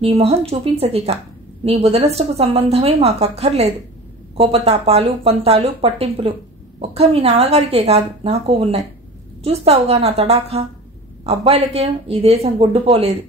నీ మొహం చూపించకిక, నీ బుదలష్టపు సంబంధమే మాకక్కర్లేదు. కోపతాపాలు, పంతాలు, పట్టింపులు ఒక్క మీ నాన్నగారికే కాదు నాకు ఉన్నాయి. చూస్తావుగా నా తడాఖా. అబ్బాయిలకేం ఈ దేశం గొడ్డుపోలేదు.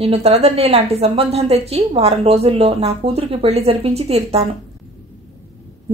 నిన్ను తలదండే లాంటి సంబంధం తెచ్చి వారం రోజుల్లో నా కూతురికి పెళ్లి జరిపించి తీరుతాను.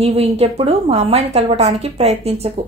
నీవు ఇంకెప్పుడు మా అమ్మాయిని కలవటానికి ప్రయత్నించకు.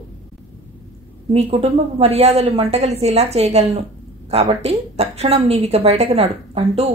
మీ కుటుంబపు మర్యాదలు మంటగలిసేలా చేయగలను. కాబట్టి తక్షణం నీవిక బయటకు నడు అంటూ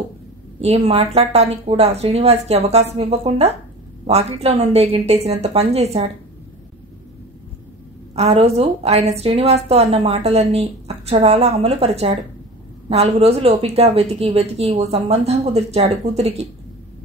ఏం మాట్లాడటానికి కూడా శ్రీనివాస్కి అవకాశం ఇవ్వకుండా వాకిట్లో నుండే గింటేసినంత పనిచేశాడు. ఆ రోజు ఆయన శ్రీనివాస్తో అన్న మాటలన్నీ అక్షరాలా అమలుపరిచాడు. 4 రోజులు ఓపిగ్గా వెతికి వెతికి ఓ సంబంధం కుదిర్చాడు కూతురికి.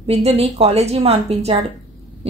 బిందుని కాలేజీ మాన్పించాడు.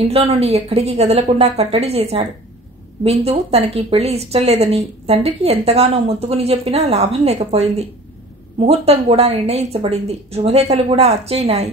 ఇంట్లో నుండి ఎక్కడికి కదలకుండా కట్టడి చేశాడు. బిందు తనకి పెళ్లి ఇష్టం లేదని తండ్రికి ఎంతగానో ముత్తుకుని చెప్పినా లాభం లేకపోయింది. ముహూర్తం కూడా నిర్ణయించబడింది. శుభలేఖలు కూడా అచ్చయినాయి.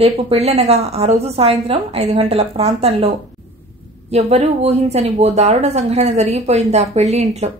రేపు పెళ్లనగా ఆ రోజు సాయంత్రం 5 గంటల ప్రాంతంలో ఎవ్వరూ ఊహించని ఓ దారుణ సంఘటన జరిగిపోయింది ఆ పెళ్లి ఇంట్లో.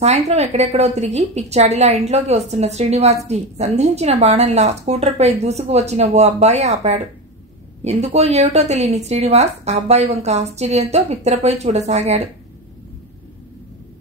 సాయంత్రం ఎక్కడెక్కడో తిరిగి పిచ్చాడిలా ఇంట్లోకి వస్తున్న శ్రీనివాస్ని సంధించిన బాణంలా స్కూటర్పై దూసుకు వచ్చిన ఓ అబ్బాయి ఆపాడు. ఎందుకో ఏమిటో తెలియని శ్రీనివాస్ ఆ అబ్బాయి వంక ఆశ్చర్యంతో బిత్తరపై చూడసాగాడు.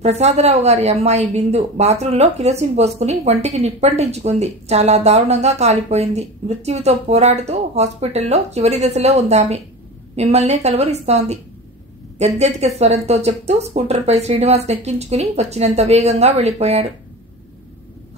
ప్రసాదరావు గారి అమ్మాయి బిందు బాత్రూంలో కిరోసిన్ పోసుకుని వంటికి నిప్పంటించుకుంది. చాలా దారుణంగా కాలిపోయింది. మృత్యువుతో పోరాడుతూ హాస్పిటల్లో చివరి దశలో ఉందామె. మిమ్మల్నే కలవరిస్తోంది. గద్గదిక స్వరంతో చెప్తూ స్కూటర్పై శ్రీనివాస్ నెక్కించుకుని వచ్చినంత వేగంగా వెళ్ళిపోయాడు.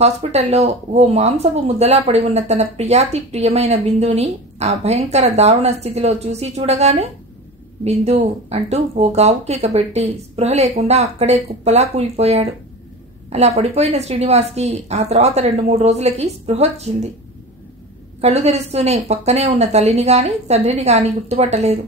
హాస్పిటల్లో ఓ మాంసపు ముద్దలా పడి ఉన్న తన ప్రియాతి ప్రియమైన బిందుని ఆ భయంకర దారుణ స్థితిలో చూసి చూడగానే బిందు అంటూ ఓ గావుకేక పెట్టి స్పృహ లేకుండా అక్కడే కుప్పలా కూలిపోయాడు. అలా పడిపోయిన శ్రీనివాస్కి ఆ తర్వాత 2-3 రోజులకి స్పృహ వచ్చింది. కళ్ళు తెరుస్తూనే పక్కనే ఉన్న తల్లిని గాని తండ్రిని గాని గుర్తుపట్టలేదు.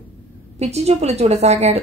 పిచ్చి చూపులు చూడసాగాడు.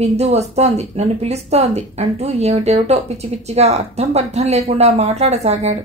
బిందు వస్తోంది, నన్ను పిలుస్తోంది అంటూ ఏమిటేమిటో పిచ్చి పిచ్చిగా అర్థం పర్థం లేకుండా మాట్లాడసాగాడు.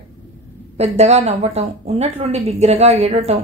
పెద్దగా నవ్వటం, ఉన్నట్లుండి బిగ్గరగా ఏడవటం,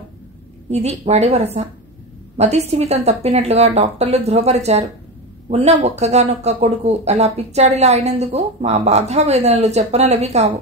ఇది వాడి వరస. మతిస్థిమితం తప్పినట్లుగా డాక్టర్లు ధృవపరిచారు. ఉన్న ఒక్కగానొక్క కొడుకు అలా పిచ్చాడిలా అయినందుకు మా బాధావేదనలు చెప్పనలవి కావు.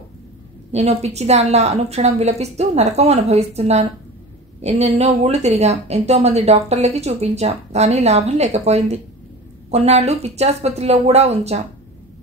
నేను పిచ్చిదాన్లా అనుక్షణం విలపిస్తూ నరకం అనుభవిస్తున్నాను. ఎన్నెన్నో ఊళ్ళు తిరిగాం, ఎంతోమంది డాక్టర్లకి చూపించాం, కానీ లాభం లేకపోయింది. కొన్నాళ్ళు పిచ్చాసుపత్రిలో కూడా ఉంచాం.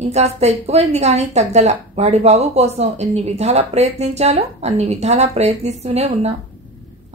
ఇంకాస్త ఎక్కువైంది కానీ తగ్గల. వాడి బాగు కోసం ఎన్ని విధాలా ప్రయత్నించాలో అన్ని విధాలా ప్రయత్నిస్తూనే ఉన్నాం.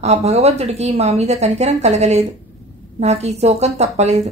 ఆ భగవంతుడికి మా మీద కనికరం కలగలేదు. నాకు ఈ శోకం తప్పలేదు.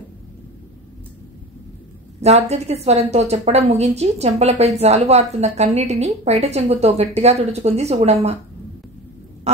గాద్గదిక స్వరంతో చెప్పడం ముగించి చెంపలపై జాలువారుతున్న కన్నీటిని పైట చెంగుతో గట్టిగా తుడుచుకుంది సుగుణమ్మ.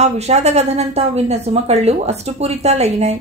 ఆ విషాద కథనంతా విన్న సుమకళ్ళు అష్టపూరితాలైనాయి.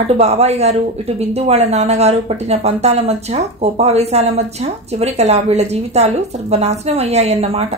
అటు బాబాయి గారు ఇటు బిందు వాళ్ళ నాన్నగారు పట్టిన పంతాల మధ్య, కోపావేశాల మధ్య చివరికలా వీళ్ల జీవితాలు సర్వనాశనం అయ్యాయన్నమాట.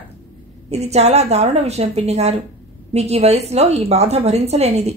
ఇది చాలా దారుణ విషయం పిన్ని గారు. మీకు ఈ వయసులో ఈ బాధ భరించలేనిది.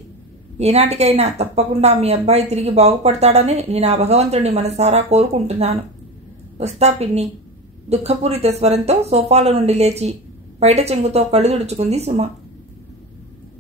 ఏనాటికైనా తప్పకుండా మీ అబ్బాయి తిరిగి బాగుపడతాడని నేను ఆ భగవంతుడిని మనసారా కోరుకుంటున్నాను. వస్తా పిన్ని. దుఃఖపూరిత స్వరంతో సోఫాలో నుండి లేచి బయట చెంగుతో కళ్ళు తుడుచుకుంది సుమ.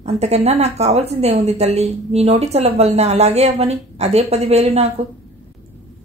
అంతకన్నా నాకు కావాల్సిందేముంది తల్లి, నీ నోటి చలవ వలన అలాగే అవ్వని, అదే 10,000 నాకు.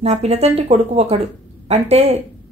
నా పినతండ్రి కొడుకు ఒకడు, అంటే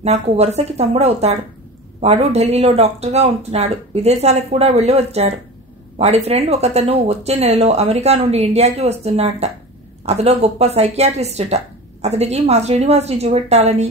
నాకు వరుసకి తమ్ముడవుతాడు. వాడు ఢిల్లీలో డాక్టర్గా ఉంటున్నాడు, విదేశాలకు కూడా వెళ్ళి వచ్చాడు. వాడి ఫ్రెండ్ ఒకతను వచ్చే నెలలో అమెరికా నుండి ఇండియాకి వస్తున్నట్ట. అతలో గొప్ప సైకియాట్రిస్ట్ అట. అతడికి మా శ్రీనివాస్ని చూపెట్టాలని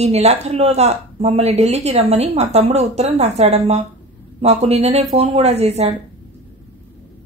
ఈ నెలాఖరులోగా మమ్మల్ని ఢిల్లీకి రమ్మని మా తమ్ముడు ఉత్తరం రాశాడమ్మా. మాకు నిన్ననే ఫోన్ కూడా చేశాడు.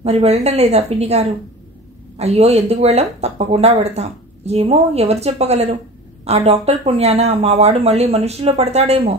మరి వెళ్ళడం లేదా పిన్ని గారు? అయ్యో, ఎందుకు వెళ్ళం? తప్పకుండా వెడతాం. ఏమో, ఎవరు చెప్పగలరు? ఆ డాక్టర్ పుణ్యాన మా వాడు మళ్ళీ మనుషుల్లో పడతాడేమో.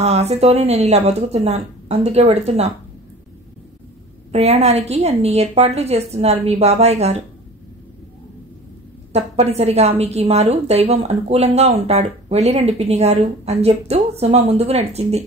ఆ ఆశతోనే నేను ఇలా బతుకుతున్నాను. అందుకే వెడుతున్నాం. ప్రయాణానికి అన్ని ఏర్పాట్లు చేస్తున్నారు మీ బాబాయ్ గారు. తప్పనిసరిగా మీకు ఈ మారు దైవం అనుకూలంగా ఉంటాడు. వెళ్ళిరండి పిన్ని గారు అని చెప్తూ సుమ ముందుకు నడిచింది.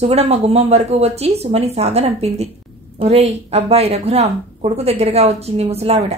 సుగుణమ్మ గుమ్మం వరకు వచ్చి సుమని సాగనంపింది. ఒరేయ్ అబ్బాయి రఘురాం, కొడుకు దగ్గరగా వచ్చింది ముసలావిడ.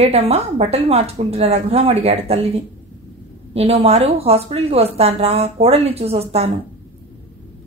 ఏటమ్మా, బట్టలు మార్చుకుంటున్న రఘురాం అడిగాడు తల్లిని. నేను మారు హాస్పిటల్కి వస్తానురా, కోడల్ని చూసొస్తాను.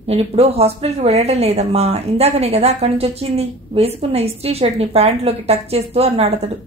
నేనిప్పుడు హాస్పిటల్కి వెళ్ళడం లేదమ్మా, ఇందాకనే కదా అక్కడి నుంచి వచ్చింది. వేసుకున్న ఇస్త్రీ షర్ట్ని ప్యాంట్లోకి టక్ చేస్తూ అన్నాడు అతడు.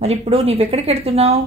మరిప్పుడు నీవెక్కడికి వెడుతున్నావు?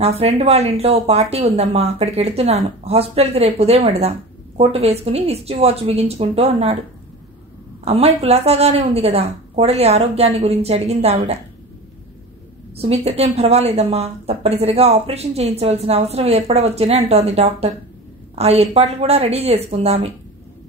నా ఫ్రెండ్ వాళ్ళ ఇంట్లో పార్టీ ఉందమ్మా, అక్కడికి వెడుతున్నాను. హాస్పిటల్కి రేపు ఉదయం వెడదాం. కోటు వేసుకుని రిస్ట్ వాచ్ బిగించుకుంటూ అన్నాడు. అమ్మాయి కులాసాగానే ఉంది కదా? కోడలి ఆరోగ్యాన్ని గురించి అడిగింది ఆవిడ. సుమిత్రకేం పర్వాలేదమ్మా, తప్పనిసరిగా ఆపరేషన్ చేయించవలసిన అవసరం ఏర్పడవచ్చనే అంటోంది డాక్టర్. ఆ ఏర్పాట్లు కూడా రెడీ చేసుకుందామి.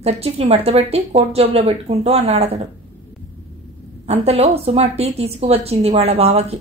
కర్చీఫ్ని మడతపెట్టి కోట్ జోబులో పెట్టుకుంటూ అన్నాడు అతడు. అంతలో సుమ టీ తీసుకువచ్చింది వాళ్ళ బావకి.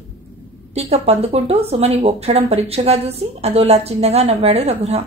టీ కప్ అందుకుంటూ సుమని ఒక్షడం పరీక్షగా చూసి అదోలా చిన్నగా నవ్వాడు రఘురాం.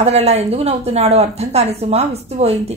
అతడలా ఎందుకు నవ్వుతున్నాడో అర్థం కాని సుమ విస్తుపోయింది.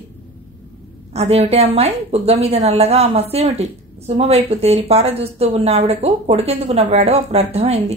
అదేమిటే అమ్మాయి, బుగ్గ మీద నల్లగా ఆ మస్సేమిటి? సుమ వైపు తేరిపార చూస్తూ ఉన్న ఆవిడకు కొడుకెందుకు నవ్వాడో అప్పుడు అర్థమైంది.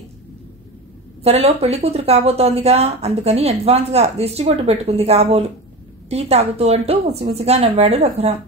త్వరలో పెళ్లి కూతురు కాబోతోందిగా, అందుకని అడ్వాన్స్గా దిష్టిబొట్టు పెట్టుకుంది కాబోలు. టీ తాగుతూ అంటూ ముసిముసిగా నవ్వాడు రఘురాం.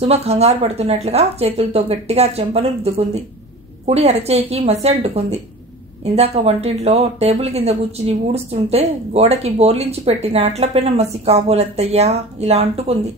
సుమ కంగారు పడుతున్నట్లుగా చేతులతో గట్టిగా చెంపలు రుద్దుకుంది. కుడి అరచేయికి మసి అంటుకుంది. ఇందాక వంటింట్లో టేబుల్ కింద కూర్చుని ఊడుస్తుంటే గోడకి బోర్లించి పెట్టిన అట్ల పెన మసి కాబోలత్తయ్యా ఇలా అంటుకుంది.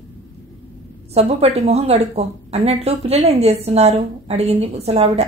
సబ్బు పెట్టి మొహం గడుక్కో అన్నట్లు పిల్లలేం చేస్తున్నారు అడిగింది ముసలావిడ.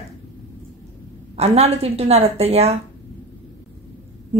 అన్నాలు తింటున్నారత్తయ్యా.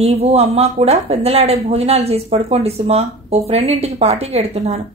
నీవు అమ్మ కూడా పెందలాడే భోజనాలు చేసి పడుకోండి సుమా. ఓ ఫ్రెండ్ ఇంటికి పార్టీకి ఎడుతున్నాను.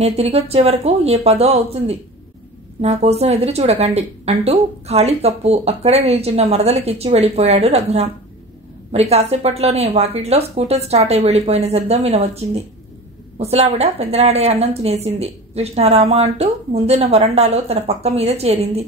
నేను తిరిగొచ్చే వరకు ఏ 10 అవుతుంది. నా కోసం ఎదురు చూడకండి అంటూ ఖాళీ కప్పు అక్కడే నిల్చున్న మరదలకిచ్చి వెళ్ళిపోయాడు రఘురాం. మరి కాసేపట్లోనే వాకిట్లో స్కూటర్ స్టార్ట్ అయి వెళ్ళిపోయిన శబ్దం వినవచ్చింది. ముసలావిడ పెందలాడే అన్నం తినేసింది. కృష్ణారామ అంటూ ముందున్న వరండాలో తన పక్క మీద చేరింది.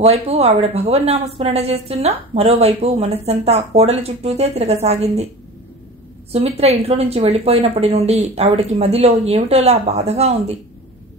ఓవైపు ఆవిడ భగవన్నామస్మరణ చేస్తున్నా, మరోవైపు మనస్సంతా కోడలి చుట్టూతే తిరగసాగింది. సుమిత్ర ఇంట్లో నుంచి వెళ్ళిపోయినప్పటి నుండి ఆవిడకి మదిలో ఏమిటోలా బాధగా ఉంది.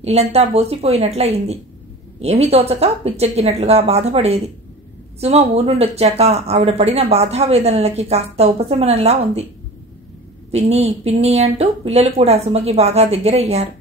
ఇల్లంతా బోసిపోయినట్లయింది. ఏమీ తోచక పిచ్చెక్కినట్లుగా బాధపడేది. సుమ ఊరు నుండి వచ్చాక ఆవిడ పడిన బాధావేదనలకి కాస్త ఉపశమనంలా ఉంది. పిన్ని పిన్ని అంటూ పిల్లలు కూడా సుమకి బాగా దగ్గరయ్యారు.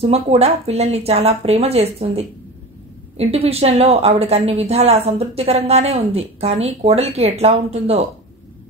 సుమ కూడా పిల్లల్ని చాలా ప్రేమ చేస్తుంది. ఇంటి విషయంలో ఆవిడకి అన్ని విధాలా సంతృప్తికరంగానే ఉంది. కానీ కోడలికి ఎట్లా ఉంటుందో,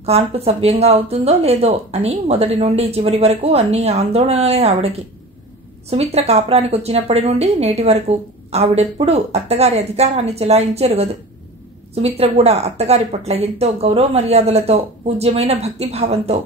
కాన్పు సవ్యంగా అవుతుందో లేదో అని మొదటి నుండి చివరి వరకు అన్ని ఆందోళనలే ఆవిడకి. సుమిత్ర కాపురానికి వచ్చినప్పటి నుండి నేటి వరకు ఆవిడెప్పుడూ అత్తగారి అధికారాన్ని చెలాయించెరుగదు. సుమిత్ర కూడా అత్తగారి పట్ల ఎంతో గౌరవ మర్యాదలతో, పూజ్యమైన భక్తిభావంతో,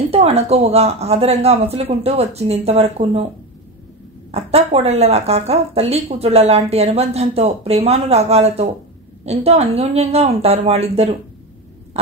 ఎంతో అణకువగా ఆదరంగా మసులుకుంటూ వచ్చింది ఇంతవరకును. అత్తా కోడళ్లలా కాక తల్లి కూతుళ్ల లాంటి అనుబంధంతో, ప్రేమానురాగాలతో ఎంతో అన్యోన్యంగా ఉంటారు వాళ్ళిద్దరూ.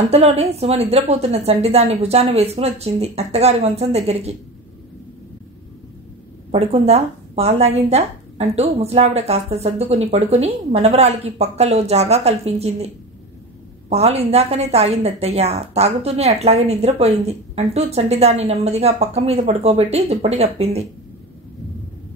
అంతలోనే సుమ నిద్రపోతున్న చండిదాన్ని భుజాన వేసుకుని వచ్చింది అత్తగారి మంచం దగ్గరికి. పడుకుందా, పాలు తాగిందా అంటూ ముసలావిడ కాస్త సర్దుకుని పడుకుని మనవరాలికి పక్కలో జాగా కల్పించింది. పాలు ఇందాకనే తాగిందత్తయ్యా, తాగుతూనే అట్లాగే నిద్రపోయింది అంటూ చంటిదాన్ని నెమ్మదిగా పక్క మీద పడుకోబెట్టి దుప్పటి కప్పింది.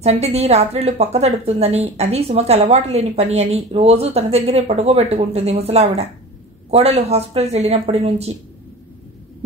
చంటిది రాత్రిళ్ళు పక్క తడుపుతుందని, అది సుమకి అలవాటు లేని పని అని రోజూ తన దగ్గరే పడుకోబెట్టుకుంటుంది ముసలావిడ కోడలు హాస్పిటల్కి వెళ్ళినప్పటి నుంచి.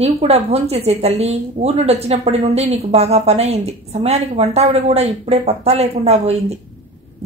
నీవు కూడా భోంచేసే తల్లి, ఊరు నుండి వచ్చినప్పటి నుండి నీకు బాగా పని అయింది. సమయానికి వంటావిడ కూడా ఇప్పుడే పత్తా లేకుండా పోయింది.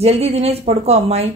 జల్దీ తినేసి పడుకో అమ్మాయి.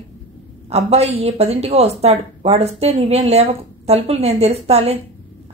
అబ్బాయి ఏ 10ంటికో వస్తాడు, వాడొస్తే నీవేం లేవకు, తలుపులు నేను తెరుస్తాలే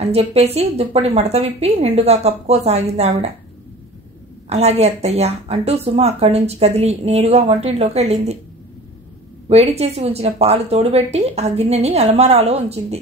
అని చెప్పేసి దుప్పటి మడత విప్పి నిండుగా కప్పుకోసాగింది ఆవిడ. అలాగే అత్తయ్య అంటూ సుమ అక్కడి నుంచి కదిలి నేరుగా వంటింట్లోకి వెళ్ళింది. వేడి చేసి ఉంచిన పాలు తోడుపెట్టి ఆ గిన్నెని అలమారాలో ఉంచింది.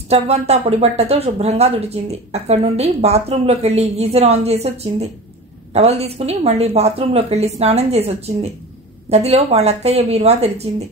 స్టవ్ అంతా పొడిబట్టతో శుభ్రంగా తుడిచింది. అక్కడి నుండి బాత్రూంలోకి వెళ్ళి గీజర్ ఆన్ చేసి వచ్చింది. టవల్ తీసుకుని మళ్ళీ బాత్రూంలోకి వెళ్ళి స్నానం చేసి వచ్చింది. గదిలో వాళ్ళ అక్కయ్య బీరువా తెరిచింది.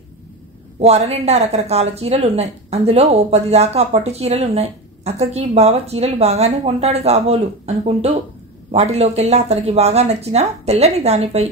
ఓ అరనిండా రకరకాల చీరలున్నాయి. అందులో ఓ 10 దాకా పట్టు చీరలున్నాయి. అక్కకి బావ చీరలు బాగానే కొంటాడు కాబోలు అనుకుంటూ వాటిలోకెల్లా అతనికి బాగా నచ్చిన తెల్లని దానిపై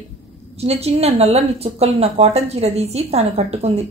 చిన్న చిన్న నల్లని చుక్కలున్న కాటన్ చీర తీసి తాను కట్టుకుంది.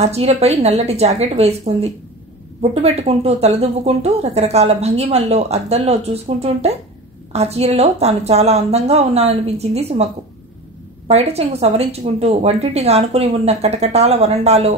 ఆ చీరపై నల్లటి జాకెట్ వేసుకుంది. బుట్టు పెట్టుకుంటూ తలదువ్వుకుంటూ రకరకాల భంగిమల్లో అద్దంలో చూసుకుంటుంటే ఆ చీరలో తాను చాలా అందంగా ఉన్నాననిపించింది సుమకు. బయట చెంగు సవరించుకుంటూ వంటింటికి ఆనుకుని ఉన్న కటకటాల వరండాలో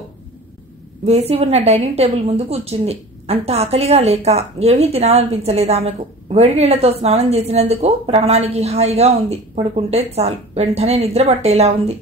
వేసి ఉన్న డైనింగ్ టేబుల్ ముందు కూర్చుంది. అంత ఆకలిగా లేక ఏమీ తినాలనిపించలేదు ఆమెకు. వేడి నీళ్లతో స్నానం చేసినందుకు ప్రాణానికి హాయిగా ఉంది. పడుకుంటే చాలు, వెంటనే నిద్ర పట్టేలా ఉంది.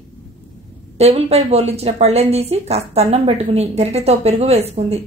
టేబుల్పై బోర్లించిన పళ్ళెం తీసి కాస్త అన్నం పెట్టుకుని గరిటెతో పెరుగు వేసుకుంది.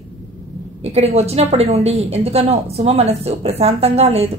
ఇక్కడికి వచ్చినప్పటి నుండి ఎందుకనో సుమ మనస్సు ప్రశాంతంగా లేదు.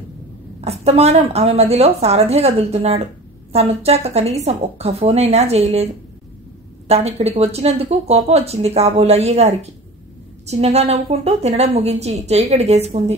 అస్తమానం ఆమె మదిలో సారథే కదులుతున్నాడు. తానొచ్చాక కనీసం ఒక్క ఫోన్ అయినా చేయలేదు. తానిక్కడికి వచ్చినందుకు కోపం వచ్చింది కాబోలు అయ్యగారికి. చిన్నగా నవ్వుకుంటూ తినడం ముగించి చేయి కడిగేసుకుంది.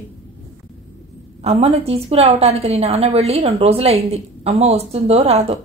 అమ్మను తీసుకురావటానికని నాన్న వెళ్ళి 2 రోజులైంది. అమ్మ వస్తుందో రాదో.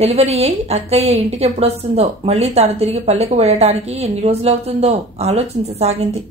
డెలివరీ అయి అక్కయ్య ఇంటికి ఎప్పుడొస్తుందో, మళ్ళీ తాను తిరిగి పల్లెకు వెళ్ళటానికి ఎన్ని రోజులవుతుందో ఆలోచించసాగింది.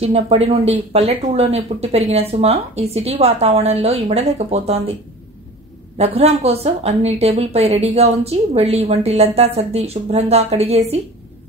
చిన్నప్పటి నుండి పల్లెటూళ్ళలోనే పుట్టి పెరిగిన సుమ ఈ సిటీ వాతావరణంలో ఇమడలేకపోతోంది. రఘురాం కోసం అన్ని టేబుల్పై రెడీగా ఉంచి వెళ్లి వంటిల్లంతా సర్ది శుభ్రంగా కడిగేసి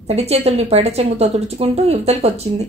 తడి చేతుల్ని పైటచెంగుతో తుడుచుకుంటూ యువతలకొచ్చింది.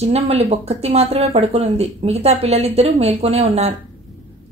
చిన్నమ్మల్లి బొక్కత్తి మాత్రమే పడుకునుంది. మిగతా పిల్లలిద్దరూ మేల్కొనే ఉన్నారు.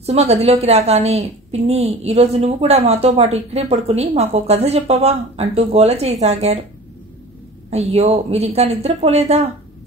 సుమ గదిలోకి రాగానే, పిన్ని, ఈరోజు నువ్వు కూడా మాతో పాటు ఇక్కడే పడుకుని మాకో కథ చెప్పవా అంటూ గోల చేయసాగారు. అయ్యో, మీరింకా నిద్రపోలేదా?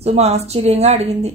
సుమ ఆశ్చర్యంగా అడిగింది.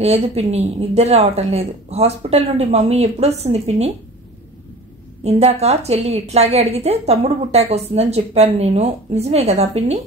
లేదు పిన్ని, నిద్ర రావటం లేదు. హాస్పిటల్ నుండి మమ్మీ ఎప్పుడొస్తుంది పిన్ని? ఇందాక చెల్లి ఇట్లాగే అడిగితే తమ్ముడు పుట్టాక వస్తుందని చెప్పాను నేను. నిజమే కదా పిన్ని?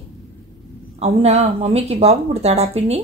అవునా, మమ్మీకి బాబు పుడతాడా పిన్ని?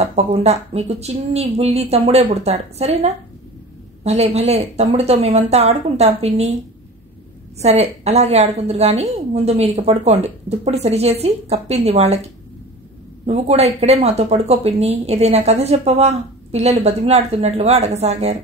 తప్పకుండా, మీకు చిన్ని బుల్లి తమ్ముడే పుడతాడు, సరేనా? భలే భలే, తమ్ముడితో మేమంతా ఆడుకుంటాం పిన్ని. సరే, అలాగే ఆడుకుందరు కానీ ముందు మీరిక పడుకోండి. దుప్పటి సరిచేసి కప్పింది వాళ్ళకి. నువ్వు కూడా ఇక్కడే మాతో పడుకో పిన్ని. ఏదైనా కథ చెప్పవా? పిల్లలు బతిమలాడుతున్నట్లుగా అడగసాగారు.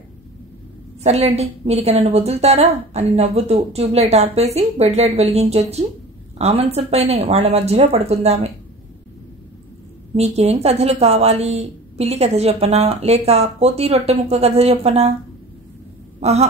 సర్లేండి, మీరిక నన్ను వదులుతారా అని నవ్వుతూ ట్యూబ్లైట్ ఆర్పేసి బెడ్ లైట్ వెలిగించొచ్చి ఆ మంచంపైనే వాళ్ల మధ్యలో పడుకుందామే. మీకేం కథలు కావాలి? పిల్లి కథ చెప్పనా, లేక కోతి రొట్టె ముక్క కథ చెప్పనా?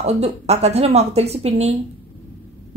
వద్దు, ఆ కథలు మాకు తెలుసు పిన్ని.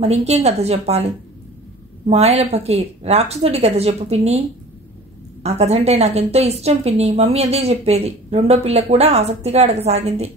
మరి ఇంకేం కథ చెప్పాలి? మాయల ఫకీర్, రాక్షసుడి కథ చెప్పు పిన్ని. ఆ కథ అంటే నాకెంతో ఇష్టం పిన్ని. మమ్మీ అదే చెప్పేది. రెండో పిల్ల కూడా ఆసక్తిగా అడగసాగింది.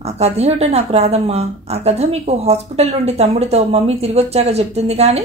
ఆ కథ ఏమిటో నాకు రాదమ్మా. ఆ కథ మీకు హాస్పిటల్ నుండి తమ్ముడితో మమ్మీ తిరిగొచ్చాక చెప్తుంది కానీ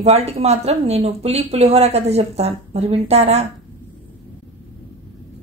ఇవాళకి మాత్రం నేను పులిహోర కథ చెప్తాను. మరి వింటారా?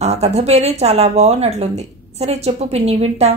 ఆ కథ పేరే చాలా బాగున్నట్లుంది. సరే చెప్పు పిన్ని, వింటా.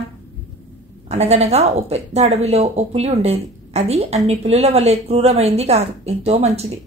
అనగనగా ఓ పెద్ద అడవిలో ఓ పులి ఉండేది. అది అన్ని పులుల వలె క్రూరమైంది కాదు, ఎంతో మంచిది.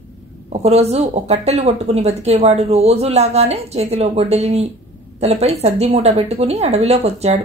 ఒకరోజు ఓ కట్టెలు కొట్టుకుని బతికేవాడు రోజులాగానే చేతిలో గొడ్డలిని తలపై సద్ది మూట పెట్టుకుని అడవిలోకి వచ్చాడు.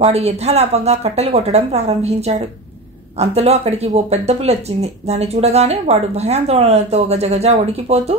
వాడు యథాలాపంగా కట్టెలు కొట్టడం ప్రారంభించాడు. అంతలో అక్కడికి ఓ పెద్ద పులి వచ్చింది. దాన్ని చూడగానే వాడు భయాందోళనలతో గజగజ వణికిపోతూ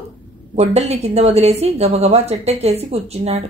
గొడ్డల్ని కింద వదిలేసి గబగబా చెట్టెక్కేసి కూర్చున్నాడు.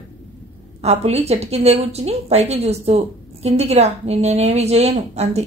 ఆ పులి చెట్టు కిందే కూర్చుని పైకి చూస్తూ, కిందికి రా, నేనేమీ చేయను అంది.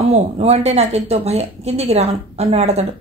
అమ్మో, నువ్వంటే నాకెంతో భయం, కిందికి రాను అన్నాడతడు.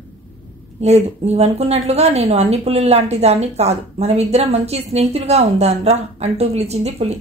లేదు, నీవనుకున్నట్లుగా నేను అన్ని పులుల్లాంటి దాన్ని కాదు. మనమిద్దరం మంచి స్నేహితులుగా ఉందాన్రా అంటూ పిలిచింది పులి.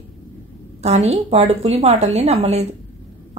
కానీ వాడు పులి మాటల్ని నమ్మలేదు.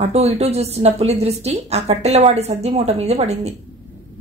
అటూ ఇటూ చూస్తున్న పులి దృష్టి ఆ కట్టెలవాడి సద్ది మూట మీద పడింది.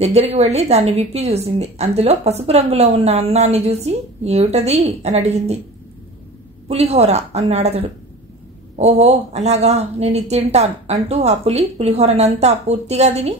దగ్గరికి వెళ్లి దాన్ని విప్పి చూసింది. అందులో పసుపు రంగులో ఉన్న అన్నాన్ని చూసి, ఏమిటది అని అడిగింది. పులిహోర అన్నాడతడు. ఓహో, అలాగా, నేను ఇది తింటాను అంటూ ఆ పులి పులిహోరనంతా పూర్తిగా తిని,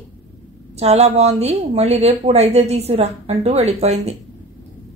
చాలా బాగుంది, మళ్ళీ రేపు కూడా ఇదే తీసుకురా అంటూ వెళ్ళిపోయింది.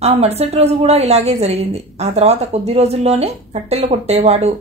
ఆ మరుసటి రోజు కూడా ఇలాగే జరిగింది. ఆ తర్వాత కొద్ది రోజుల్లోనే కట్టెలు కొట్టేవాడు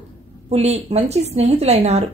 పులి మంచి స్నేహితులైనారు.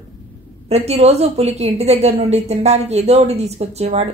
ప్రతిరోజు పులికి ఇంటి దగ్గర నుండి తినడానికి ఏదో ఒకటి తీసుకొచ్చేవాడు.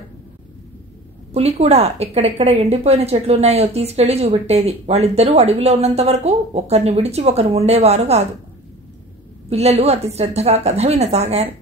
పులి కూడా ఎక్కడెక్కడ ఎండిపోయిన చెట్లున్నాయో తీసుకెళ్లి చూపెట్టేది. వాళ్ళిద్దరూ అడవిలో ఉన్నంత వరకు ఒకరిని విడిచి ఒకరు ఉండేవారు కాదు. పిల్లలు అతి శ్రద్ధగా కథ వినసాగారు.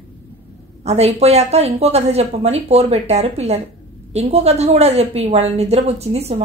అదైపోయాక ఇంకో కథ చెప్పమని పోరు పెట్టారు పిల్లలు. ఇంకో కథ కూడా చెప్పి వాళ్ళని నిద్రపుచ్చింది సుమ.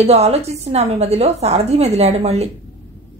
ఏదో ఆలోచిస్తున్న ఆమె మదిలో సారథి మెదిలాడు మళ్ళీ.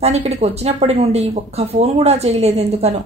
తాను ఇక్కడికి వచ్చినప్పటి నుండి ఒక్క ఫోన్ కూడా చేయలేదు ఎందుకనో.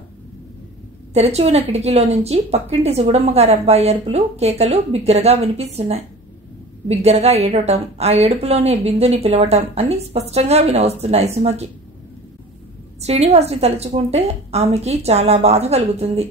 తెరచి ఉన్న కిటికీలో నుంచి పక్కింటి సుగుడమ్మ గారి అబ్బాయి అరుపులు, కేకలు బిగ్గరగా వినిపిస్తున్నాయి. బిగ్గరగా ఏడవటం, ఆ ఏడుపులోనే బిందుని పిలవటం అన్నీ స్పష్టంగా వినవస్తున్నాయి సుమకి. శ్రీనివాస్ని తలుచుకుంటే ఆమెకి చాలా బాధ కలుగుతుంది.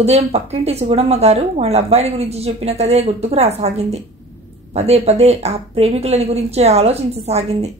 ఉదయం పక్కింటి సుగుడమ్మ గారు వాళ్ళ అబ్బాయిని గురించి చెప్పిన కథే గుర్తుకు రాసాగింది. పదే పదే ఆ ప్రేమికులని గురించే ఆలోచించసాగింది.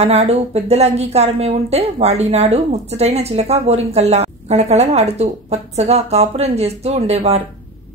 ఆనాడు పెద్దల అంగీకారమే ఉంటే వాళ్ళీనాడు ముచ్చటైన చిలకా గోరింకల్లా కళకళలాడుతూ పచ్చగా కాపురం చేస్తూ ఉండేవారు.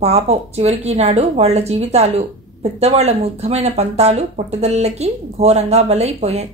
పాపం చివరికి నాడు వాళ్ల జీవితాలు పెద్దవాళ్ల మూర్ఖమైన పంతాలు పట్టుదలకి ఘోరంగా బలైపోయాయి.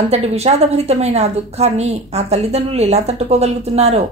అంతటి విషాదభరితమైన ఆ దుఃఖాన్ని ఆ తల్లిదండ్రులు ఎలా తట్టుకోగలుగుతున్నారో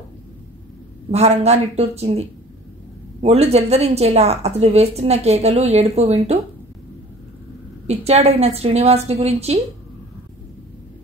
భారంగా నిట్టూర్చింది. ఒళ్ళు జలధరించేలా అతడు వేస్తున్న కేకలు, ఏడుపు వింటూ పిచ్చాడైన శ్రీనివాసుని గురించి,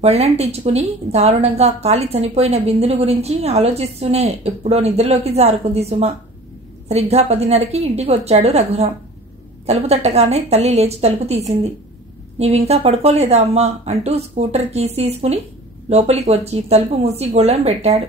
వళ్ళంటించుకుని దారుణంగా కాలి చనిపోయిన బిందుని గురించి ఆలోచిస్తూనే ఎప్పుడో నిద్రలోకి జారుకుంది సుమ. సరిగ్గా 10:30కి ఇంటికి వచ్చాడు రఘురాం. తలుపు తట్టగానే తల్లి లేచి తలుపు తీసింది. నీవింకా పడుకోలేదా అమ్మా అంటూ స్కూటర్ కీస్ తీసుకుని లోపలికి వచ్చి తలుపు మూసి గొళ్ళెం పెట్టాడు.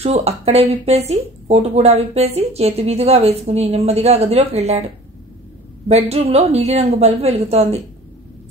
షూ అక్కడే విప్పేసి, కోటు కూడా విప్పేసి చేతి వీధుగా వేసుకుని నెమ్మదిగా గదిలోకి వెళ్ళాడు. బెడ్రూమ్లో నీలిరంగు బల్బు వెలుగుతోంది.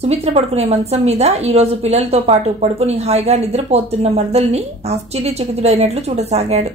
సుమిత్ర పడుకునే మంచం మీద ఈరోజు పిల్లలతో పాటు పడుకుని హాయిగా నిద్రపోతున్న మరదల్ని ఆశ్చర్యచకితుడైనట్లు చూడసాగాడు.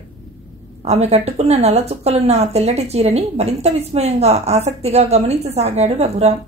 ఆమె కట్టుకున్న నల్ల చుక్కలున్న ఆ తెల్లటి చీరని మరింత విస్మయంగా, ఆసక్తిగా గమనించసాగాడు రఘురాం.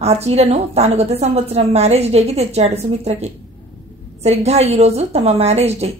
ఆ చీరను తాను గత సంవత్సరం మ్యారేజ్ డేకి తెచ్చాడు సుమిత్రకి. సరిగ్గా ఈరోజు తమ మ్యారేజ్ డే.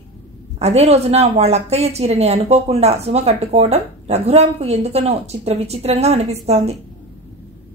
అదే రోజున వాళ్ళ అక్కయ్య చీరని అనుకోకుండా సుమ కట్టుకోవడం రఘురాంకు ఎందుకనో విచిత్రంగా అనిపిస్తోంది.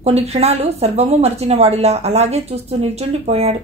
కొన్ని క్షణాలు సర్వము మరిచిన వాడిలా అలాగే చూస్తూ నిల్చుండిపోయాడు.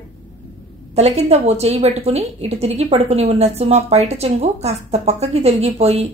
తల కింద ఓ చేయి పెట్టుకుని ఇటు తిరిగి పడుకుని ఉన్న సుమ పైట చెంగు కాస్త పక్కకి తొలగిపోయి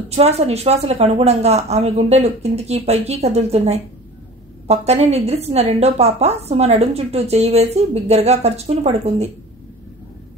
ఉచ్ఛ్వాస నిశ్వాసలకు అనుగుణంగా ఆమె గుండెలు కిందికి పైకి కదులుతున్నాయి. పక్కనే నిద్రిస్తున్న రెండో పాప సుమ నడుం చుట్టూ చేయి వేసి బిగ్గరగా ఖర్చుకుని పడుకుంది.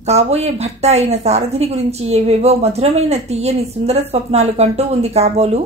కాబోయే భర్త అయిన సారథిని గురించి ఏవేవో మధురమైన తీయని సుందర స్వప్నాలు కంటూ ఉంది కాబోలు.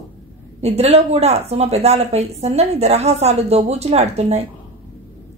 నిద్రలో కూడా సుమ పెదాలపై సన్నని దరహాసాలు దోబూచులాడుతున్నాయి.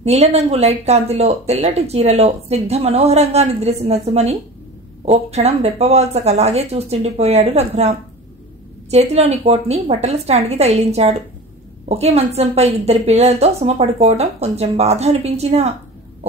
నీలరంగు లైట్ కాంతిలో తెల్లటి చీరలో స్నిగ్ధ మనోహరంగా నిద్రిస్తున్న సుమని ఓ క్షణం రెప్పవాల్సక అలాగే చూస్తుండిపోయాడు రఘురాం. చేతిలోని కోట్ని బట్టల స్టాండ్కి తగిలించాడు. ఒకే మంచంపై 2 పిల్లలతో సుమ పడుకోవడం కొంచెం బాధ అనిపించినా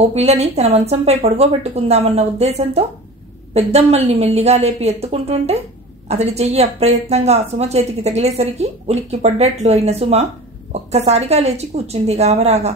ఓ పిల్లని తన మంచంపై పడుకోబెట్టుకుందామన్న ఉద్దేశంతో పెద్దమ్మల్ని మెల్లిగా లేపి ఎత్తుకుంటుంటే అతడి చెయ్యి అప్రయత్నంగా సుమ చేతికి తగిలేసరికి ఉలిక్కి పడ్డట్లు అయిన సుమ ఒక్కసారిగా లేచి కూర్చుంది గాబరాగా.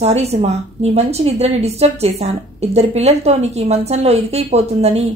సారీ సుమ, నీ మంచి నిద్రని డిస్టర్బ్ చేశాను. 2 పిల్లలతో నీకు ఈ మంచంలో ఇరికైపోతుందని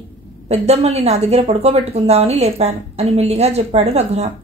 పెద్దమ్మల్ని నా దగ్గర పడుకోబెట్టుకుందామని లేపాను అని మెల్లిగా చెప్పాడు రఘురాం.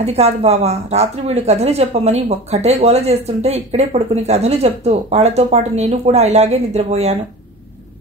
అది కాదు బావా, రాత్రి వీడు కథలు చెప్పమని ఒక్కటే గోల చేస్తుంటే ఇక్కడే పడుకుని కథలు చెప్తూ వాళ్లతో పాటు నేను కూడా ఇలాగే నిద్రపోయాను.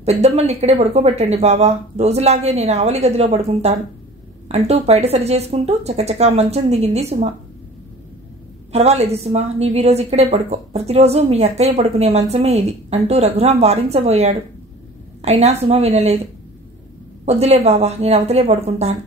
పెద్దమ్మల్ని ఇక్కడే పడుకోబెట్టండి బావా, రోజులాగే నేను ఆవలి గదిలో పడుకుంటాను అంటూ బయట సరి చేసుకుంటూ చకచకా మంచం దిగింది సుమ. పర్వాలేదు సుమ, నీవీరోజు ఇక్కడే పడుకో, ప్రతిరోజు మీ అక్కయ్య పడుకునే మంచమే ఇది అంటూ రఘురాం వారించబోయాడు. అయినా సుమ వినలేదు. వద్దులే బావా, నేను అవతలే పడుకుంటాను.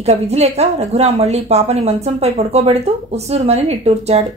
ఇక విధిలేక రఘురాం మళ్లీ పాపని మంచంపై పడుకోబెడుతూ ఉస్సురుమని నిట్టూర్చాడు.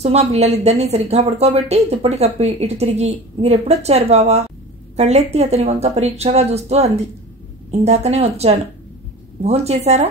సుమ పిల్లలిద్దరినీ సరిగ్గా పడుకోబెట్టి దుప్పటి కప్పి ఇటు తిరిగి, మీరెప్పుడొచ్చారు బావా? కళ్ళెత్తి అతని వంక పరీక్షగా చూస్తూ అంది. ఇందాకనే వచ్చాను. భోజనం చేశారా?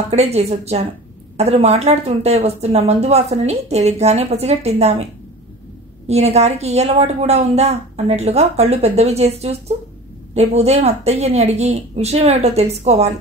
అక్కడే చేసొచ్చాను. అతడు మాట్లాడుతుంటే వస్తున్న మందు వాసనని తేలిగ్గానే పసిగట్టిందామె. ఈయన గారికి ఈ అలవాటు కూడా ఉందా అన్నట్లుగా కళ్ళు పెద్దవి చేసి చూస్తూ, రేపు ఉదయం అత్తయ్యని అడిగి విషయం ఏమిటో తెలుసుకోవాలి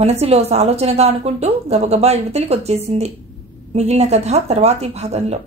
మనసులో ఆలోచనగా అనుకుంటూ గబగబా యువతలికి వచ్చేసింది. మిగిలిన కథ తర్వాతి భాగంలో.